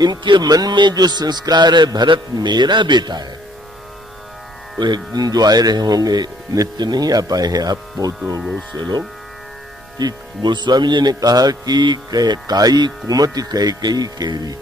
इनके मन में जो संस्कार है, भरत मेरा बेटा है, वो एक दिन जो आए रहे होंगे, नित्य नहीं आ पाए हैं आप बहुत से लोग, कि गोस्वामी जी ने कहा कि काई कुमति कैकेयी केवी,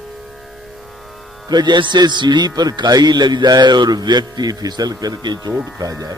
कि जैसे सीढ़ी पर काई लग जाए और व्यक्ति फिसल करके चोट खा जाए,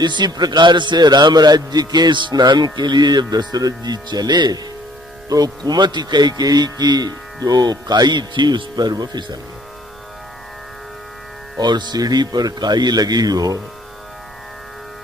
इसी प्रकार से राम राज्य के स्नान के लिए जब दशरथ जी चले तो कुमति कैकेयी की जो काई थी उस पर वो फिसल गए। और सीढ़ी पर काई लगी हुई हो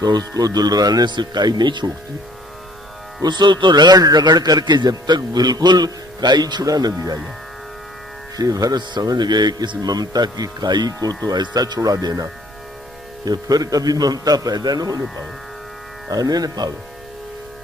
तो उसको दुलराने से काई नहीं छूटती, उसको तो रगड़ रगड़ करके जब तक बिल्कुल काई छुड़ा न दिया जाए। श्री भरत समझ गए कि इस ममता की काई को तो ऐसा छुड़ा देना कि फिर कभी ममता पैदा न होने पावे, आने न पावे।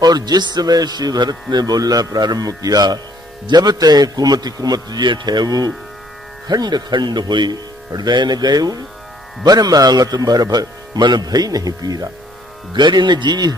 और जिस समय श्री भरत ने बोलना प्रारंभ किया, जब तय कुमति कुमत ये ठहू, खंड खंड हुई हृदय न गए, बर मांगत बर मन भई नहीं पीरा, गरिन जी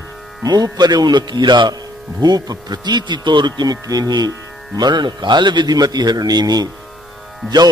मुंह पर उन कीरा, भूप प्रतीति तोर किम कीन्ही, मरण काल विधिमति हरणीनी। जो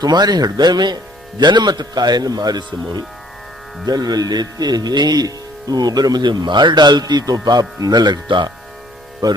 तुम्हारे हृदय में जनमत कायन मारे से मोही, जन्म लेते हुए ही तू अगर मुझे मार डालती तो पाप न लगता, पर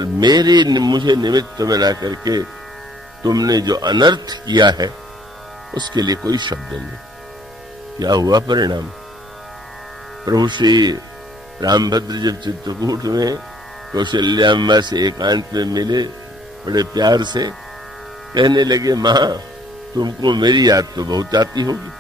मुझे निमित्त बना करके तुमने जो अनर्थ किया है उसके लिए कोई शब्द नहीं। क्या हुआ परिणाम? प्रभु श्री रामभद्र जब चित्रकूट में कौशल्याम्बा से एकांत में मिले, बड़े प्यार से कहने लगे, मां तुमको मेरी याद तो बहुत आती होगी,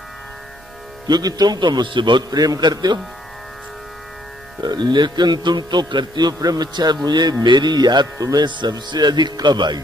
क्योंकि तुम तो मुझसे बहुत प्रेम करते हो, लेकिन तुम तो करती हो प्रेम, अच्छा मुझे मेरी याद तुम्हें सबसे अधिक कब आई?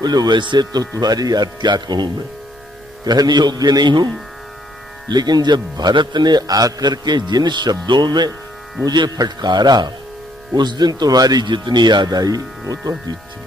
बोले वैसे तो तुम्हारी याद क्या कहूं मैं, कहने योग्य नहीं हूं, लेकिन जब भरत ने आकर के जिन शब्दों में मुझे फटकारा, उस दिन तुम्हारी जितनी याद आई वो तो अधिक थी।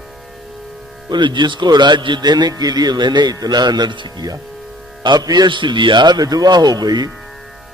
बोले जिसको राज्य देने के लिए मैंने इतना अनर्थ किया, अपयश लिया, विधवा हो गई,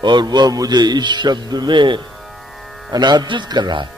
और वह मुझे इस शब्द में अनादृत कर रहा है,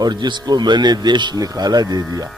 और जिसको मैंने देश निकाला दे दिया।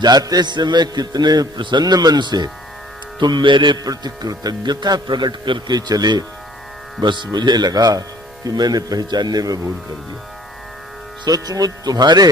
जाते समय कितने प्रसन्न मन से तुम मेरे प्रति कृतज्ञता प्रकट करके चले, बस मुझे लगा कि मैंने पहचानने में भूल कर दिया। सचमुच तुम्हारे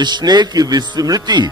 स्नेह की विस्मृति,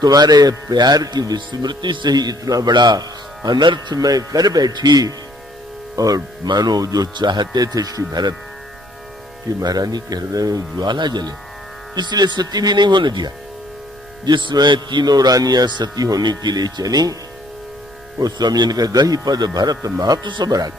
तुम्हारे प्यार की विस्मृति से ही इतना बड़ा अनर्थ मैं कर बैठी। और मानो जो चाहते थे श्री भरत कि महारानी के हृदय में ज्वाला जले, इसलिए सती भी नहीं होने दिया। जिसमें तीनों रानियां सती होने के लिए चली, वो स्वामी जी का गही पद भरत मातु सब राग।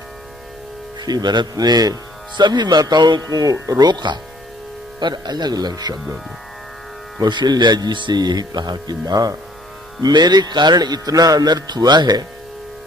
श्री भरत ने सभी माताओं को रोका, पर अलग अलग शब्दों में। कौशल्या जी से यही कहा कि मां मेरे कारण इतना अनर्थ हुआ है,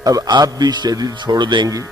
अब आप भी शरीर छोड़ देंगी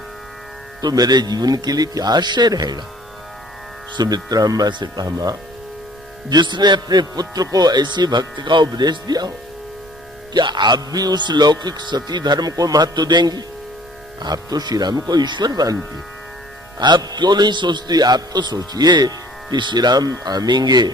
तो मेरे जीवन के लिए क्या आश्रय रहेगा? सुमित्रा अम्मा से कहा, मां जिसने अपने पुत्र को ऐसी भक्ति का उपदेश दिया हो, क्या आप भी उस लौकिक सती धर्म को महत्व देंगी? आप तो श्री राम को ईश्वर मानती, आप क्यों नहीं सोचती? आप तो सोचिए कि श्री राम आएंगे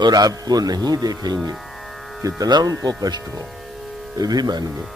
और आपको नहीं देखेंगे, कितना उनको कष्ट हो, ये भी मान लो।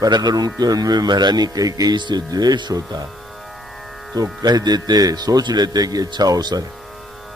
पर अगर उनके उनमें महारानी कैकेयी से द्वेष होता तो कह देते, सोच लेते कि अच्छा अवसर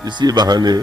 इसी बहाने,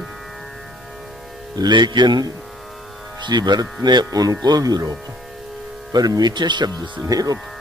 लेकिन श्री भरत ने उनको भी रोका, पर मीठे शब्द से नहीं रोका।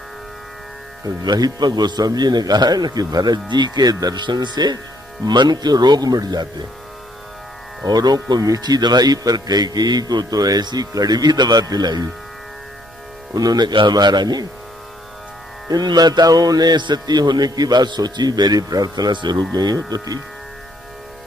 वहीं पर गोस्वामी जी ने कहा है ना कि भरत जी के दर्शन से मन के रोग मिट जाते हैं। औरों को मीठी दवाई, पर कैकेयी को तो ऐसी कड़वी दवा पिलाई। उन्होंने कहा, महारानी, इन माताओं ने सती होने की बात सोची, मेरी प्रार्थना से रुक गई हो तो ठीक,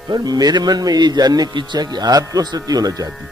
पर मेरे मन में ये जानने की इच्छा कि आप क्यों सती होना चाहती?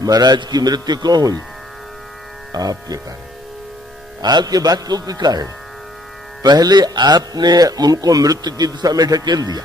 महाराज की मृत्यु क्यों हुई? आपके कारण, आपके वाक्यों के कारण। पहले आपने उनको मृत्यु की दिशा में ढकेल दिया,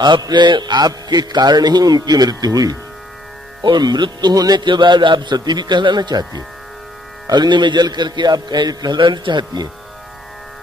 आपके कारण ही उनकी मृत्यु हुई, और मृत्यु होने के बाद आप सती भी कहलाना चाहती हैं, अग्नि में जल करके आप कहलाना चाहती हैं।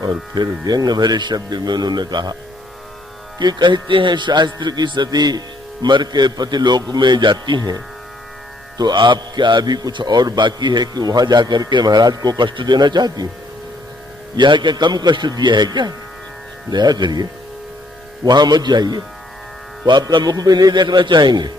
और फिर व्यंग भरे शब्द में उन्होंने कहा कि कहते हैं शास्त्र की सती मर के पति लोक में जाती हैं, तो आप क्या अभी कुछ और बाकी है कि वहां जाकर के महाराज को कष्ट देना चाहती हैं? यह क्या कम कष्ट दिया है क्या? दया करिए, वहां मत जाइए, वो आपका मुख भी नहीं देखना चाहेंगे।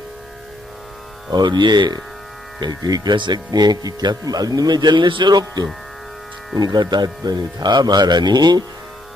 और ये कह सकती हैं कि क्या तुम अग्नि में जलने से रोकते हो? उनका तात्पर्य था, महारानी,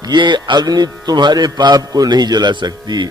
ये अग्नि तुम्हारे पाप को नहीं जला सकती,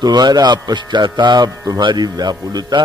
तुम्हारा पश्चाताप, तुम्हारी व्याकुलता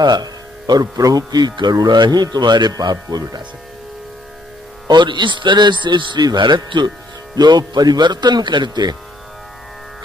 और प्रभु की करुणा ही तुम्हारे पाप को मिटा सकती। और इस तरह से श्री भरत जो परिवर्तन करते हैं,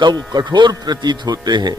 तब कठोर प्रतीत होते हैं,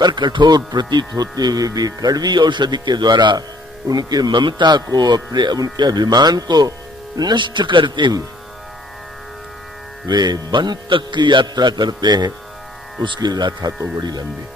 पर कठोर प्रतीत होते हुए भी कड़वी औषधि के द्वारा उनके ममता को, उनके अभिमान को नष्ट करते हुए वे वन तक की यात्रा करते हैं। उसकी गाथा तो बड़ी लंबी,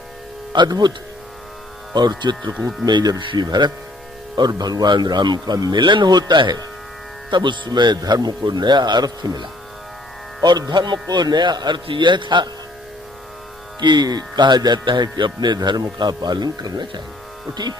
अद्भुत। और चित्रकूट में जब श्री भरत और भगवान राम का मिलन होता है, तब उसमें धर्म को नया अर्थ मिला। और धर्म को नया अर्थ यह था कि कहा जाता है कि अपने धर्म का पालन करना चाहिए, तो ठीक,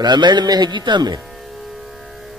रामायण में है, गीता में,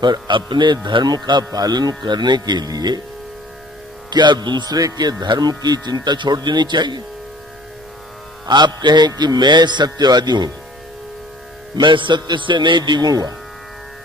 पर अपने धर्म का पालन करने के लिए क्या दूसरे के धर्म की चिंता छोड़ देनी चाहिए? आप कहें कि मैं सत्यवादी हूं, मैं सत्य से नहीं डिगूंगा,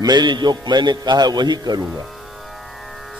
मेरी जो मैंने कहा वही करूंगा।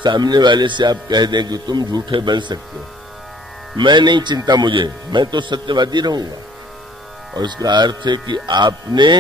सामने वाले से आप कह दें कि तुम झूठे बन सकते हो, मैं नहीं चिंता मुझे, मैं तो सत्यवादी रहूंगा। और उसका अर्थ है कि आपने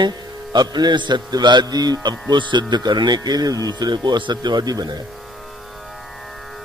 अपने सत्यवादी को सिद्ध करने के लिए दूसरे को असत्यवादी बनाया।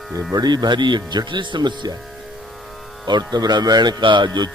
ये बड़ी भारी एक जटिल समस्या है। और तब रामायण का जो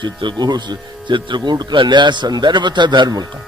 चित्रकूट का नया संदर्भ था धर्म का,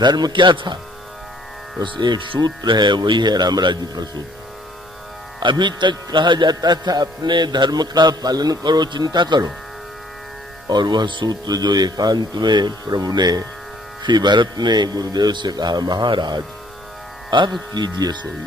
धर्म क्या था? बस एक सूत्र है, वही है रामराज्य का सूत्र। अभी तक कहा जाता था अपने धर्म का पालन करो, चिंता करो, और वह सूत्र जो एकांत में प्रभु ने, श्री भरत ने गुरुदेव से कहा, महाराज अब कीजिए सोई,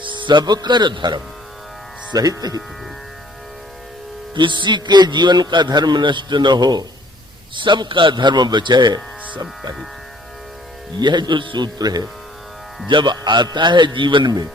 सब कर धर्म सहित हित हो। किसी के जीवन का धर्म नष्ट न हो, सबका धर्म बचे, सबका हित। यह जो सूत्र है जब आता है जीवन में,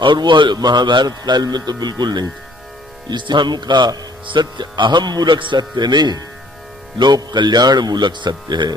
और वह महाभारत काल में तो बिल्कुल नहीं था। इस हम का सत्य अहम मूलक सत्य नहीं, लोक कल्याण मूलक सत्य है।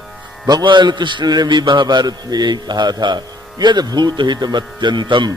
भगवान कृष्ण ने भी महाभारत में यही कहा था, यद भूत हित मत्यंतम,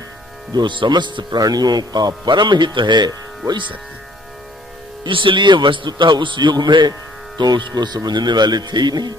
जो समस्त प्राणियों का परम हित है वही सत्य। इसलिए वस्तुतः उस युग में तो उसको समझने वाले थे ही नहीं,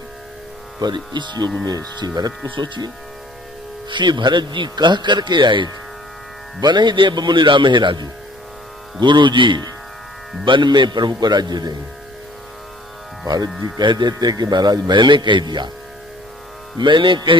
पर इस युग में श्री भरत को सोचिए, श्री भरत जी कह करके आए थे, बन ही देव मुनि राम है राजू, गुरु जी वन में प्रभु को राज्य देंगे। भरत जी कह देते कि महाराज मैंने कह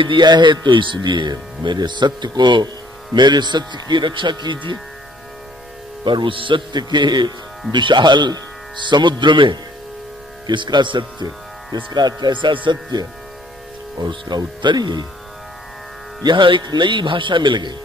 दिया है, तो इसलिए मेरे सत्य की रक्षा कीजिए। पर उस सत्य के विशाल समुद्र में किसका सत्य, किसका कैसा सत्य? और उसका उत्तर यही, यहां एक नई भाषा मिल गई।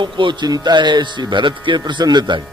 को चिंता है श्री भरत के प्रसन्नता की,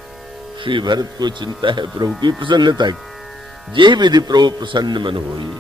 श्री भरत को चिंता है प्रभु की प्रसन्नता की। जे विधि प्रभु प्रसन्न मन होई,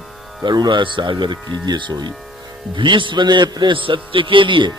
करुणा सागर कीजिए सोई। भीष्म ने अपने सत्य के लिए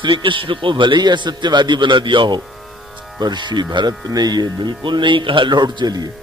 श्री कृष्ण को भले ही असत्यवादी बना दिया हो, पर श्री भरत ने ये बिल्कुल नहीं कहा लौट चलिए।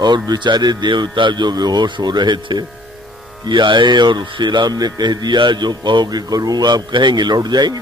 और बेचारे देवता जो बेहोश हो रहे थे कि आए और श्री राम ने कह दिया जो कहोगे करूंगा, आप कहेंगे लौट जाएंगे।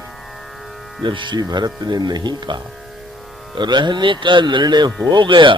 जब श्री भरत ने नहीं कहा, रहने का निर्णय हो गया,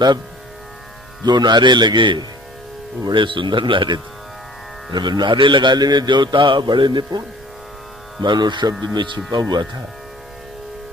तब जो नारे लगे वो बड़े सुंदर नारे थे। नारे लगाने में देवता बड़े निपुण, मानो शब्द में छिपा हुआ था,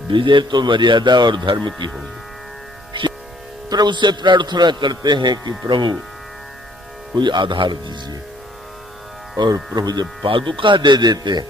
विजय तो मर्यादा और धर्म की होगी। प्रभु से प्रार्थना करते हैं कि प्रभु कोई आधार दीजिए, और प्रभु जब पादुका दे देते हैं,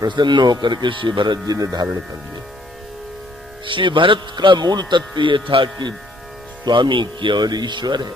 प्रसन्न होकर के श्री भरत जी ने धारण कर लिए। श्री भरत का मूल तत्व ये था कि स्वामी केवल ईश्वर है।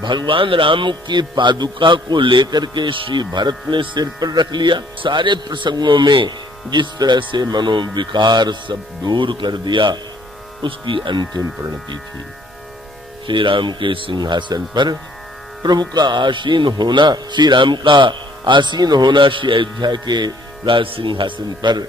भगवान राम की पादुका को लेकर के श्री भरत ने सिर पर रख लिया। सारे प्रसंगों में जिस तरह से मनोविकार सब दूर कर दिया, उसकी अंतिम परिणति थी। श्री राम के सिंहासन पर प्रभु का आसीन होना, श्री राम का आसीन होना, श्री अयोध्या के राज सिंहासन पर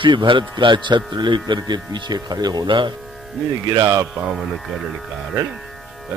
श्री भरत का छत्र लेकर के पीछे खड़े होना, निर्गिरा पावन करण कारण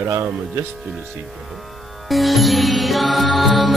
राम जस तुलसी कहो। श्री राम